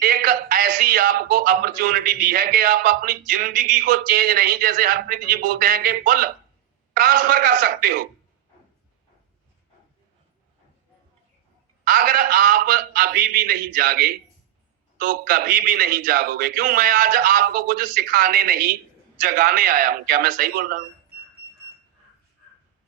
एक ऐसी आपको अपॉर्चुनिटी दी है कि आप अपनी जिंदगी को चेंज नहीं, जैसे हरप्रीत जी बोलते हैं कि फुल ट्रांसफर कर सकते हो। अगर आप अभी भी नहीं जागे तो कभी भी नहीं जागोगे। क्यों? मैं आज आपको कुछ सिखाने नहीं, जगाने आया हूं। क्या मैं सही बोल रहा हूं?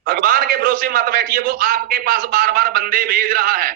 भगवान के भरोसे मत बैठिए, वो आपके पास बार बार बंदे भेज रहा है।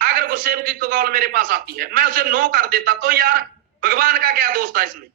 अगर गुस्से की कॉल मेरे पास आती है, मैं उसे नो कर देता, तो यार भगवान का क्या दोष था इसमें?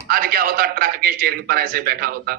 आज क्या होता, ट्रक के स्टीयरिंग पर ऐसे बैठा होता,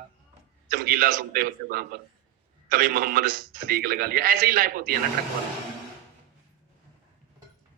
चमकीला सुनते होते वहां पर, कभी मोहम्मद सदीक लगा लिया। ऐसे ही लाइफ होती है ना ट्रक वाली।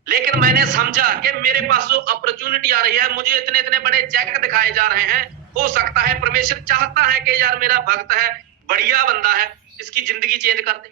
लेकिन मैंने समझा कि मेरे पास जो अपॉर्चुनिटी आ रही है, मुझे इतने इतने बड़े चेक दिखाए जा रहे हैं, हो सकता है परमेश्वर चाहता है कि यार मेरा भक्त है, बढ़िया बंदा है, इसकी जिंदगी चेंज कर दे।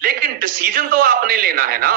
लेकिन डिसीजन तो आपने लेना है ना।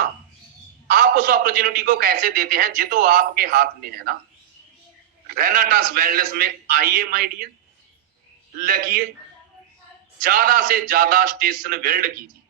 आप उस अपॉर्चुनिटी को कैसे देते हैं, ये तो आपके हाथ में है ना। रेनाटास वेलनेस में आइए माय डियर, लगिए, ज्यादा से ज्यादा स्टेशन बिल्ड कीजिए।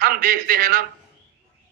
हम देखते हैं ना,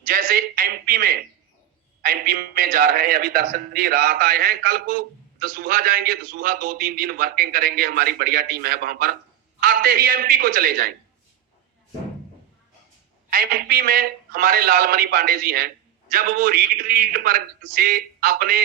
जैसे एमपी में जा रहे हैं, अभी दर्शन जी रात आए हैं, कल को दसूहा जाएंगे, दसूहा 2-3 दिन वर्किंग करेंगे, हमारी बढ़िया टीम है वहां पर, आते ही एमपी को चले जाएंगे। एमपी में हमारे लालमणि पांडे जी हैं, जब वो रीट्रीट पर से अपने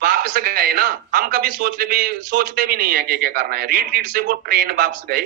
वापस गए ना, हम कभी सोचते भी नहीं है कि क्या करना है, रीट्रीट से वो ट्रेन वापस गए,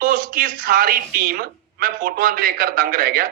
तो उसकी सारी टीम, मैं फोटोआं देखकर दंग रह गया,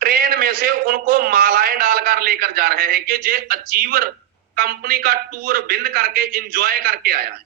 ट्रेन में से उनको मालाएं डालकर लेकर जा रहे हैं कि जे अचीवर कंपनी का टूर बिंद करके एंजॉय करके आया है।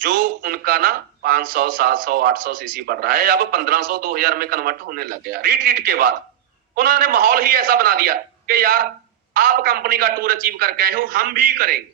जो उनका ना 500, 700, 800 सीसी पड़ रहा है, अब 1500, 2000 में कन्वर्ट होने लग गया। रिट्रीट के बाद उन्होंने माहौल ही ऐसा बना दिया कि यार आप कंपनी का टूर अचीव करके आए हो, हम भी करेंगे।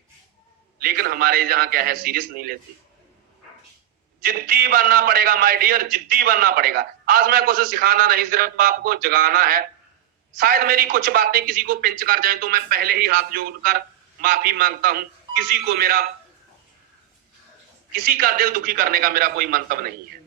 लेकिन हमारे यहाँ क्या है, सीरियस नहीं लेते। जिद्दी बनना पड़ेगा माय डियर, जिद्दी बनना पड़ेगा। आज मैं कुछ सिखाना नहीं, सिर्फ आपको जगाना है। शायद मेरी कुछ बातें किसी को पिंच कर जाए, तो मैं पहले ही हाथ जोड़कर माफी मांगता हूं। किसी का दिल दुखी करने का मेरा कोई मंतव्य नहीं है।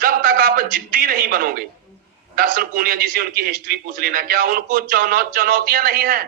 जब तक आप जिद्दी नहीं बनोगे, दर्शन पूनिया जी से उनकी हिस्ट्री पूछ लेना, क्या उनको चुनौतियां नहीं है?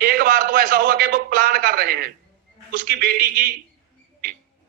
एक बार तो ऐसा हुआ कि वो प्लान कर रहे हैं, उसकी बेटी की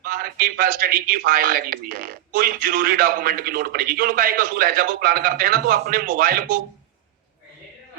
बाहर की स्टडी की फाइल लगी हुई है, कोई जरूरी डॉक्यूमेंट की लोड पड़ेगी, क्यों? उनका एक असूल है, जब वो प्लान करते हैं ना, तो अपने मोबाइल को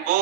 वो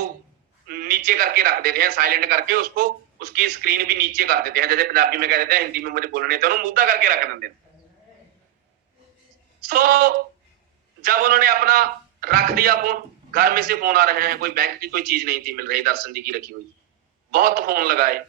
नीचे करके रख देते हैं, साइलेंट करके, उसको उसकी स्क्रीन भी नीचे कर देते हैं, जैसे पंजाबी में कह देते हैं, हिंदी में मुझे बोलने थे, मुद्दा करके रख देते हैं। सो जब उन्होंने अपना रख दिया फोन, घर में से फोन आ रहे हैं, कोई बैंक की कोई चीज नहीं थी मिल रही दर्शन जी की रखी हुई, बहुत फोन लगाए,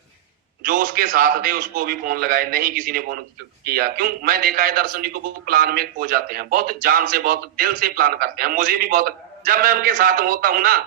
जो उसके साथ थे उसको भी फोन लगाए, नहीं किसी ने फोन किया। क्यों? मैं देखा है दर्शन जी को, वो प्लान में खो जाते हैं, बहुत जान से, बहुत दिल से प्लान करते हैं। मुझे भी बहुत, जब मैं उनके साथ होता हूँ ना,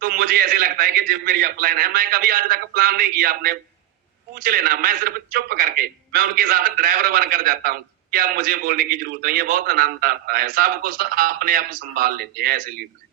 तो मुझे ऐसे लगता है कि जब मेरी अपलाइन है, मैं कभी आज तक प्लान नहीं किया, आपने पूछ लेना, मैं सिर्फ चुप करके मैं उनके साथ ड्राइवर बनकर जाता हूँ, क्या मुझे बोलने की जरूरत नहीं है, बहुत आनंद आता है, सब कुछ अपने आप संभाल लेते हैं, ऐसे लीडर।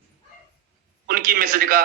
उनकी मैसेज का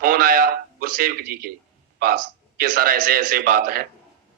फोन आया गुरसेवक जी के पास कि सर ऐसे ऐसे बात है,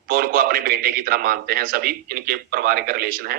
वो उनको अपने बेटे की तरह मानते हैं, सभी इनके पारिवारिक रिलेशन है।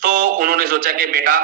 तो उन्होंने सोचा कि बेटा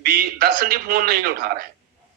भी, दर्शन जी फोन नहीं उठा रहे,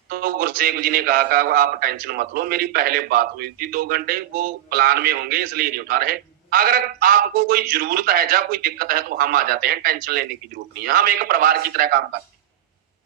तो गुरसेवक जी ने कहा कि आप टेंशन मत लो, मेरी पहले बात हुई थी 2 घंटे, वो प्लान में होंगे इसलिए नहीं उठा रहे, अगर आपको कोई जरूरत है या कोई दिक्कत है तो हम आ जाते हैं, टेंशन लेने की जरूरत नहीं है, हम एक परिवार की तरह काम करते हैं।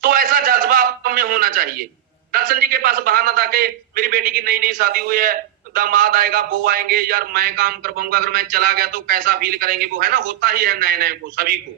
तो ऐसा जज्बा आप में होना चाहिए। दर्शन जी के पास बहाना था कि मेरी बेटी की नई नई शादी हुई है, दामाद आएगा, वो आएंगे, यार मैं काम कर पाऊंगा, अगर मैं चला गया तो कैसा फील करेंगे, वो है ना, होता ही है नए नए को, सभी को।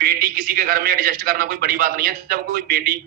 बेटी किसी के घर में एडजस्ट करना कोई बड़ी बात नहीं है, जब कोई बेटी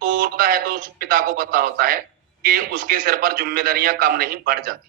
तोड़ता है तो उस पिता को पता होता है कि उसके सिर पर जिम्मेदारियां कम नहीं बढ़ जाती।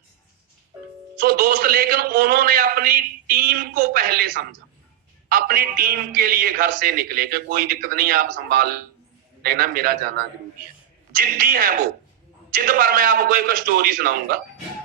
सो दोस्त, लेकिन उन्होंने अपनी टीम को पहले समझा, अपनी टीम के लिए घर से निकले कि कोई दिक्कत नहीं है, आप संभाल लेना, मेरा जाना जरूरी है। जिद्दी है वो। जिद पर मैं आपको एक स्टोरी सुनाऊंगा।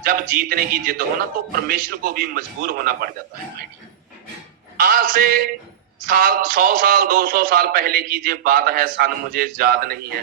जब जीतने की जिद हो ना, तो परमेश्वर को भी मजबूर होना पड़ जाता है। आज से 100 साल 200 साल पहले की जो बात है, सन मुझे याद नहीं है,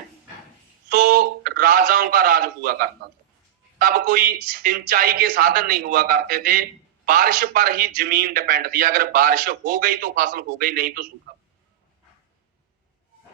तो राजाओं का राज हुआ करता था। तब कोई सिंचाई के साधन नहीं हुआ करते थे, बारिश पर ही जमीन डिपेंड थी, अगर बारिश हो गई तो फसल हो गई, नहीं तो सूखा।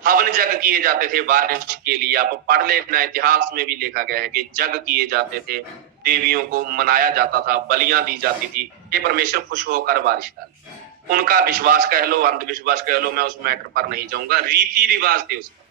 हवन जग किए जाते थे बारिश के लिए, आप पढ़ लेना, इतिहास में भी लिखा गया है कि जग किए जाते थे, देवियों को मनाया जाता था, बलियां दी जाती थी कि परमेश्वर खुश होकर बारिश डाले। उनका विश्वास कह लो, अंधविश्वास कह लो, मैं उस मैटर पर नहीं जाऊंगा, रीति रिवाज थे उसका।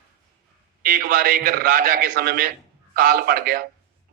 एक बार एक राजा के समय में काल पड़ गया,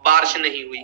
बारिश नहीं हुई,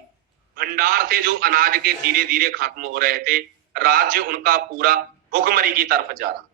भंडार थे जो अनाज के धीरे धीरे खत्म हो रहे थे, राज्य उनका पूरा भुखमरी की तरफ जा रहा।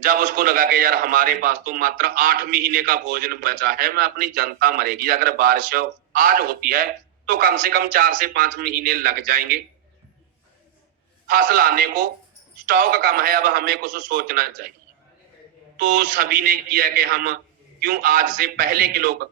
जब उसको लगा कि यार हमारे पास तो मात्र 8 महीने का भोजन बचा है, मैं अपनी जनता मरेगी, अगर बारिश आज होती है तो कम से कम 4 से 5 महीने लग जाएंगे फसल आने को, स्टॉक कम है, अब हमें कुछ सोचना चाहिए। तो सभी ने किया कि हम क्यों, आज से पहले के लोग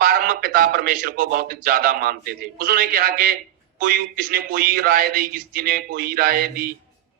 परम पिता परमेश्वर को बहुत ज्यादा मानते थे। उसने कहा कि किसने कोई राय दी, किसी ने कोई राय दी,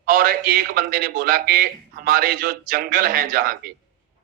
और एक बंदे ने बोला कि हमारे जो जंगल हैं जहां के,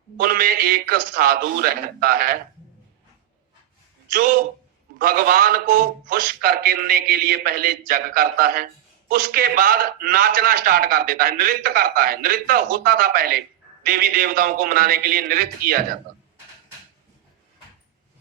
उनमें एक साधु रहता है जो भगवान को खुश करने के लिए पहले जग करता है, उसके बाद नाचना स्टार्ट कर देता है, नृत्य करता है। नृत्य होता था पहले, देवी देवताओं को मनाने के लिए नृत्य किया जाता।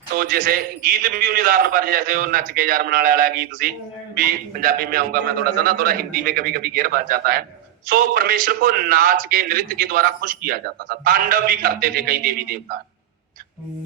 तो जैसे गीत भी उदाहरण पर, जैसे वो नच के यार मनाने वाला गीत सी भी पंजाबी में आऊंगा मैं, थोड़ा सा ना, थोड़ा हिंदी में कभी कभी घेर बच जाता है। सो परमेश्वर को नाच के नृत्य के द्वारा खुश किया जाता था, तांडव भी करते थे कई देवी देवता।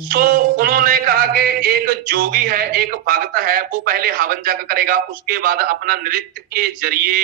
सो उन्होंने कहा कि एक जोगी है, एक भक्त है, वो पहले हवन जग करेगा, उसके बाद अपना नृत्य के जरिए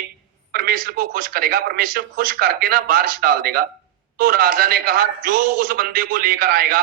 परमेश्वर को खुश करेगा। परमेश्वर खुश करके ना बारिश डाल देगा। तो राजा ने कहा जो उस बंदे को लेकर आएगा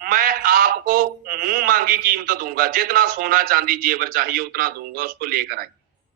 मैं आपको मुंह मांगी कीमत दूंगा, जितना सोना चांदी जेवर चाहिए उतना दूंगा, उसको लेकर आए।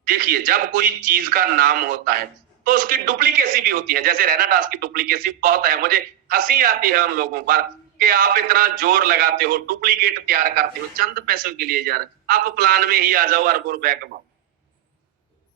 देखिए जब कोई चीज का नाम होता है तो उसकी डुप्लीकेसी भी होती है। जैसे रैना दास की डुप्लीकेसी बहुत है, मुझे हंसी आती है उन लोगों पर कि आप इतना जोर लगाते हो, डुप्लीकेट तैयार करते हो चंद पैसों के लिए। यार आप प्लान में ही आ जाओ, अरबों रुपए कमाओ।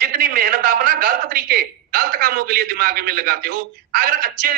जितनी मेहनत आप ना गलत तरीके, गलत कामों के लिए दिमाग में लगाते हो, अगर अच्छे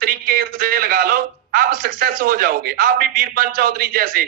तरीके से लगा लो आप सक्सेस हो जाओगे। आप भी वीरपंच चौधरी जैसे,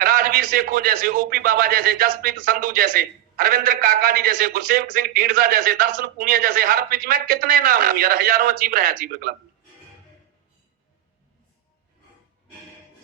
राजवीर सेखों जैसे, ओपी बाबा जैसे, जसप्रीत संधू जैसे, हरविंदर काका जी जैसे, गुरसेवक सिंह ढींढसा जैसे, दर्शन पूनिया जैसे, हरप्रीत में कितने नाम हूं यार, हजारों अचीवर है अचीवर क्लब।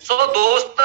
सो दोस्त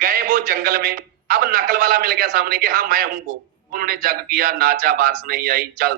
गए वो जंगल में, अब नकल वाला मिल गया सामने कि हाँ मैं हूं वो। उन्होंने जग किया, नाचा, बारिश नहीं आई, चल।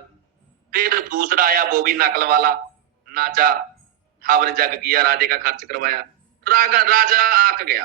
फिर दूसरा आया, वो भी नकल वाला, नाचा, हवन जग किया, राजे का खर्च करवाया, राजा आक गया।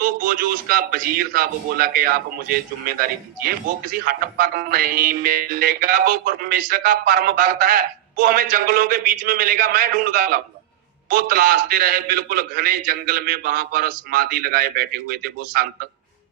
तो वो जो उसका वजीर था वो बोला कि आप मुझे जिम्मेदारी दीजिए, वो किसी हट पर नहीं मिलेगा, वो परमेश्वर का परम भक्त है, वो हमें जंगलों के बीच में मिलेगा, मैं ढूंढ कर लाऊंगा। वो तलाशते रहे, बिल्कुल घने जंगल में, वहां पर समाधि लगाए बैठे हुए थे वो संत।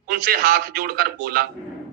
उनसे हाथ जोड़कर बोला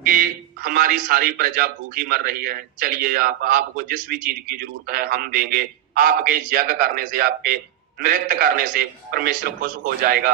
कि हमारी सारी प्रजा भूखी मर रही है, चलिए आपको जिस भी चीज की जरूरत है हम देंगे, आपके यज्ञ करने से, आपके नृत्य करने से परमेश्वर खुश हो जाएगा,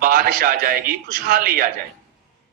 बारिश आ जाएगी, खुशहाली आ जाएगी।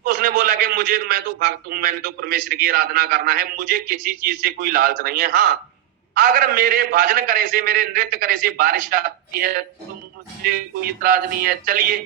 उसने बोला कि मैं तो भक्त हूं, मैंने तो परमेश्वर की आराधना करना है, मुझे किसी चीज से कोई लालच नहीं है। हाँ अगर मेरे भजन करे से, मेरे नृत्य करे से बारिश आती है तो मुझे कोई इतराज नहीं है, चलिए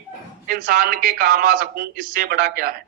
इंसान के काम आ सकूं, इससे बड़ा क्या है।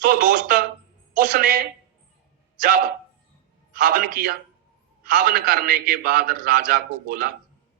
सो दोस्त उसने जब हवन किया, हवन करने के बाद राजा को बोला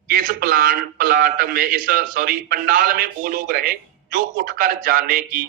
कि इस प्लाट में, इस पंडाल में वो लोग रहे जो उठकर जाने की,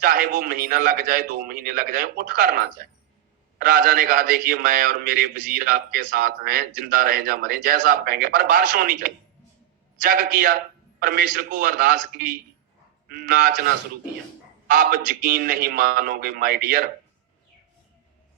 चाहे वो महीना लग जाए, 2 महीने लग जाए, उठकर ना जाए। राजा ने कहा देखिए मैं और मेरे वजीर आपके साथ हैं, जिंदा रहे या मरे जैसा आप कहेंगे, पर बारिश होनी चाहिए। जग किया, परमेश्वर को अरदास की, नाचना शुरू किया। आप यकीन नहीं मानोगे माय डियर,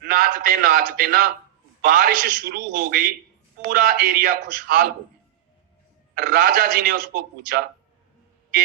नाचते नाचते ना बारिश शुरू हो गई, पूरा एरिया खुशहाल हो गया। राजा जी ने उसको पूछा कि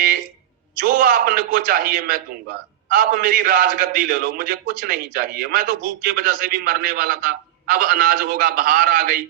जो आपको चाहिए मैं दूंगा, आप मेरी राजगद्दी ले लो, मुझे कुछ नहीं चाहिए, मैं तो भूख की वजह से भी मरने वाला था, अब अनाज होगा, बहार आ गई।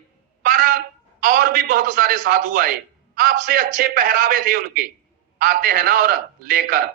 पर और भी बहुत सारे साधु आए, आपसे अच्छे पहरावे थे उनके, आते हैं ना और लेकर,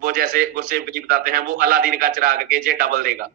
वो जैसे गुरसेवक जी बताते हैं, वो अलादीन का चिराग के जे डबल देगा,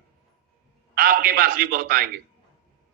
आपके पास भी बहुत आएंगे।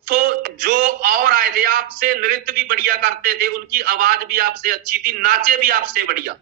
तो जो और आए थे आपसे नृत्य भी बढ़िया करते थे, उनकी आवाज भी आपसे अच्छी थी, नाचे भी आपसे बढ़िया,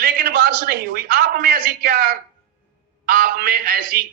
लेकिन बारिश नहीं हुई। आप में ऐसी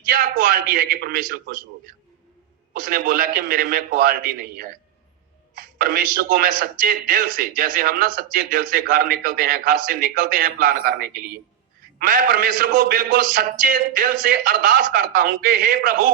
क्या क्वालिटी है कि परमेश्वर खुश हो गया। उसने बोला कि मेरे में क्वालिटी नहीं है, परमेश्वर को मैं सच्चे दिल से, जैसे हम ना सच्चे दिल से घर से निकलते हैं प्लान करने के लिए, मैं परमेश्वर को बिल्कुल सच्चे दिल से अरदास करता हूं कि हे प्रभु,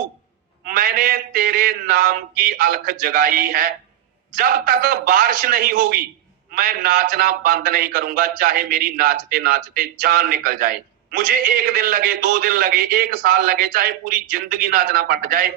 मैंने तेरे नाम की अलख जगाई है, जब तक बारिश नहीं होगी मैं नाचना बंद नहीं करूंगा, चाहे मेरी नाचते नाचते जान निकल जाए, मुझे 1 दिन लगे, 2 दिन लगे, 1 साल लगे, चाहे पूरी जिंदगी नाचना पड़ जाए,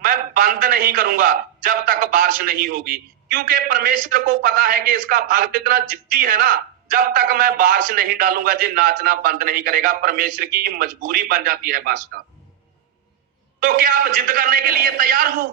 मैं बंद नहीं करूंगा जब तक बारिश नहीं होगी। क्योंकि परमेश्वर को पता है कि इसका भक्त इतना जिद्दी है ना, जब तक मैं बारिश नहीं डालूंगा जे नाचना बंद नहीं करेगा। परमेश्वर की मजबूरी बन जाती है बारिश का। तो क्या आप जिद करने के लिए तैयार हो?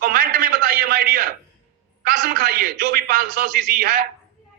कमेंट में बताइए माय डियर। कसम खाइए, जो भी 500 सीसी है,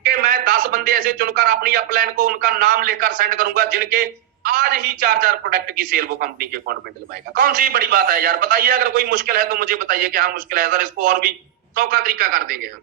कि मैं 10 बंदे ऐसे चुनकर अपनी अपलाइन को उनका नाम लेकर सेंड करूंगा जिनके आज ही 4 प्रोडक्ट की सेल वो कंपनी के अकाउंट में डलवाएगा। कौन सी बड़ी बात है यार, बताइए। अगर कोई मुश्किल है तो मुझे बताइए कि हाँ मुश्किल है सर, इसको और भी सौखा तरीका कर देंगे हम।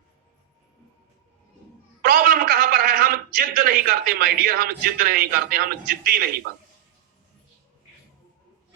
प्रॉब्लम कहां पर है? हम जिद नहीं करते माय डियर, हम जिद नहीं करते, हम जिद्दी नहीं बनते।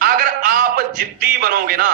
अगर आप जिद्दी बनोगे ना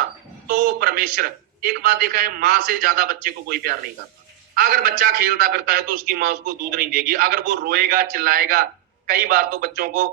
तो परमेश्वर, एक बात देखा है, माँ से ज्यादा बच्चे को कोई प्यार नहीं करता। अगर बच्चा खेलता फिरता है तो उसकी माँ उसको दूध नहीं देगी। अगर वो रोएगा चिल्लाएगा, कई बार तो बच्चों को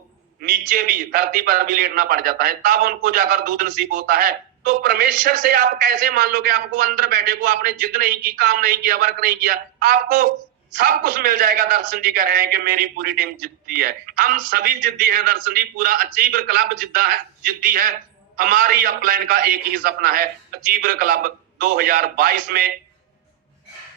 नीचे भी धरती पर भी लेटना पड़ जाता है, तब उनको जाकर दूध नसीब होता है। तो परमेश्वर से आप कैसे मान लो कि आपको अंदर बैठे को आपने जिद नहीं की, काम नहीं किया, वर्क नहीं किया, आपको सब कुछ मिल जाएगा। दर्शन जी कह रहे हैं कि मेरी पूरी टीम जिद्दी है। हम सभी जिद्दी हैं दर्शन जी, पूरा अचीवर क्लब जिद्दी है। हमारी अपलाइन का एक ही सपना है, अचीवर क्लब 2022 में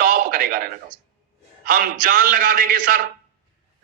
टॉप करेगा रहना। हम जान लगा देंगे सर।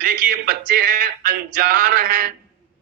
देखिए बच्चे हैं, अनजान हैं,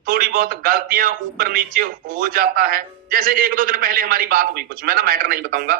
थोड़ी बहुत गलतियां ऊपर नीचे हो जाता है। जैसे 1-2 दिन पहले हमारी बात हुई, कुछ मैं ना मैटर नहीं बताऊंगा,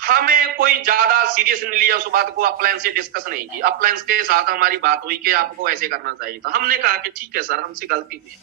हमें कोई ज्यादा सीरियस नहीं लिया, उस बात को अपलाइन से डिस्कस नहीं की। अपलाइन के साथ हमारी बात हुई कि आपको ऐसे करना चाहिए था। हमने कहा कि ठीक है सर, हमसे गलती हुई,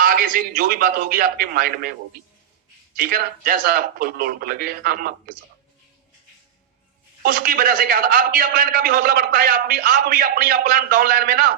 आगे से जो भी बात होगी आपके माइंड में होगी, ठीक है ना, जैसा आपको लोड लगे हम आपके साथ। उसकी वजह से क्या था, आपकी अपलाइन का भी हौसला बढ़ता है। आप भी अपनी अपलाइन डाउनलाइन में ना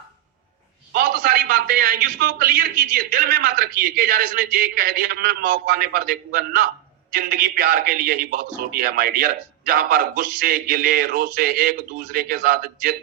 बहुत सारी बातें आएंगी, उसको क्लियर कीजिए, दिल में मत रखिए कि यार इसने जे कह दिया मैं मौका आने पर देखूंगा ना। जिंदगी प्यार के लिए ही बहुत छोटी है माय डियर, जहां पर गुस्से गिले रोसे एक दूसरे के साथ जिद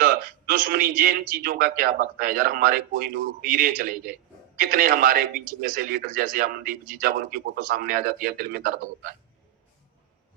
दुश्मनी, जिन चीजों का क्या वक्त है यार। हमारे कोहिनूर हीरे चले गए, कितने हमारे बीच में से लीडर जैसे अमनदीप जी, जब उनकी फोटो सामने आ जाती है दिल में दर्द होता है।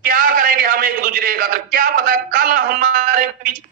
क्या करेंगे हम एक दूसरे का, क्या पता कल हमारे बीच।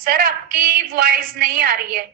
सर आपकी वॉइस नहीं आ रही है।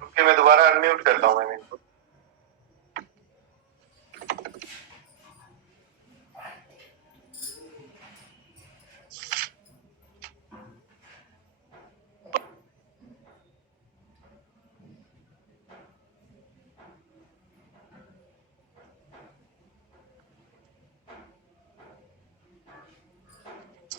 ओके, मैं दोबारा अनम्यूट करता हूँ मैंने इनको।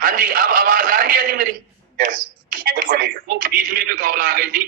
हाँ जी, अब आवाज आ रही है जी मेरी? यस, बिल्कुल ही। वो बीच में भी कॉल आ गई थी,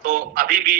तो अभी भी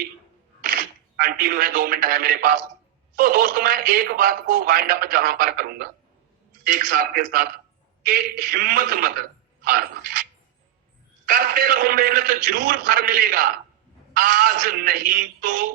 कंटिन्यू है, 2 मिनट है मेरे पास। तो दोस्तों मैं एक बात को वाइंड अप जहां पर करूंगा एक साथ के साथ, कि हिम्मत मत हारना, करते रहो मेहनत, जरूर फल मिलेगा। आज नहीं तो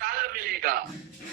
कल मिलेगा।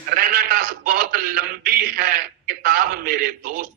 रहना टास्क बहुत लंबी है किताब मेरे दोस्त,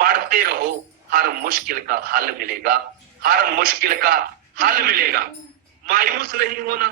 पढ़ते रहो, हर मुश्किल का हल मिलेगा, हर मुश्किल का हल मिलेगा। मायूस नहीं होना,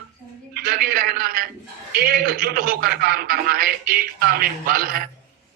लगे रहना है, एकजुट होकर काम करना है, एकता में बल है।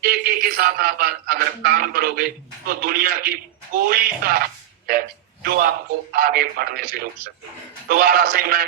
एक के साथ आप अगर काम करोगे तो दुनिया की कोई ताकत है जो आपको आगे बढ़ने से रोक सके। दोबारा से मैं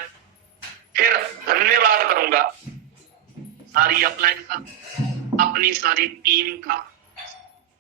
फिर धन्यवाद करूंगा सारी अपलाइन का, अपनी सारी टीम का,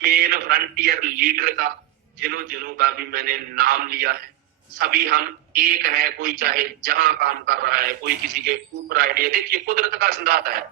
मेन फ्रंटियर लीडर का, जिन्हों का भी मैंने नाम लिया है। सभी हम एक है, कोई चाहे जहां काम कर रहा है, कोई किसी के ऊपर आईडी है। देखिए कुदरत का सिद्धांत है,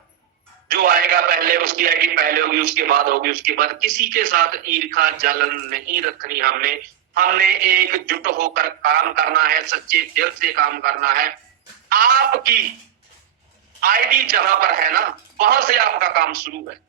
जो आएगा पहले उसकी आईडी पहले होगी, उसके बाद होगी, उसके बाद। किसी के साथ ईर्खा जलन नहीं रखनी हमने एकजुट होकर काम करना है, सच्चे दिल से काम करना है। आपकी आईडी जहां पर है ना, वहां से आपका काम शुरू है।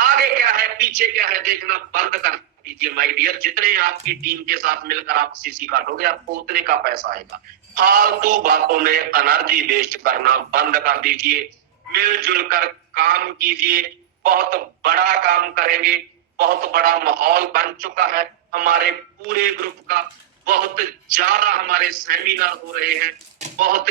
आगे क्या है पीछे क्या है देखना बंद कर दीजिए माय डियर। जितने आपकी टीम के साथ मिलकर आप सीसी काटोगे, आपको उतने का पैसा आएगा। फालतू बातों में एनर्जी वेस्ट करना बंद कर दीजिए, मिलजुल कर काम कीजिए। बहुत बड़ा काम करेंगे, बहुत बड़ा माहौल बन चुका है हमारे पूरे ग्रुप का। बहुत ज्यादा हमारे सेमिनार हो रहे हैं, बहुत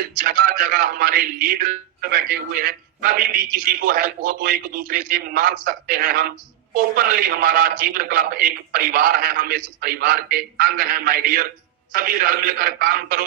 जगह जगह हमारे लीडर बैठे हुए हैं। कभी भी किसी को हेल्प हो तो एक दूसरे से मांग सकते हैं हम ओपनली। हमारा अचीवर क्लब एक परिवार है, हम इस परिवार के अंग हैं माय डियर। सभी रल मिलकर काम करो,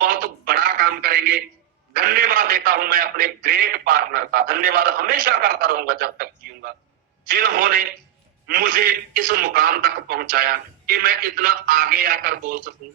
बहुत बड़ा काम करेंगे। धन्यवाद देता हूं मैं अपने ग्रेट पार्टनर का, धन्यवाद हमेशा करता रहूंगा जब तक जीऊंगा, जिन्होंने मुझे इस मुकाम तक पहुंचाया कि मैं इतना आगे आकर बोल सकूं।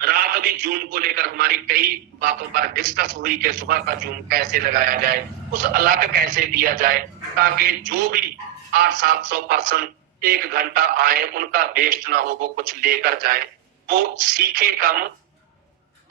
रात भी जूम को लेकर हमारी कई बातों पर डिस्कस हुई कि सुबह का जूम कैसे लगाया जाए, उस अलग कैसे दिया जाए, ताकि जो भी 800-700 पर्सन 1 घंटा आए उनका वेस्ट ना हो, वो कुछ लेकर जाए, वो सीखे कम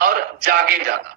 और जागे ज्यादा।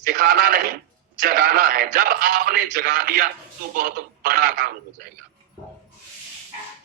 सिखाना नहीं जगाना है, जब आपने जगा दिया तो बहुत बड़ा काम हो जाएगा।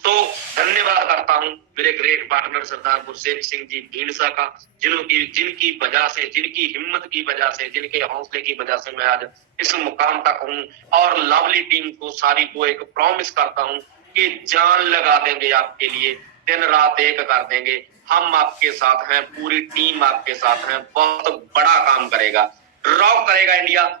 तो धन्यवाद करता हूं मेरे ग्रेट पार्टनर सरदार गुरसेव सिंह जी ढींडसा का, जिनकी वजह से, जिनकी हिम्मत की वजह से, जिनके हौसले की वजह से मैं आज इस मुकाम तक हूं। और लवली टीम को सारी को एक प्रॉमिस करता हूं कि जान लगा देंगे आपके लिए, दिन रात एक कर देंगे। हम आपके साथ हैं, पूरी टीम आपके साथ है, बहुत बड़ा काम करेगा, रॉक करेगा इंडिया,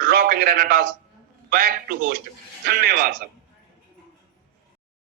रॉकिंग रेनेटास बैक टू होस्ट। धन्यवाद सब।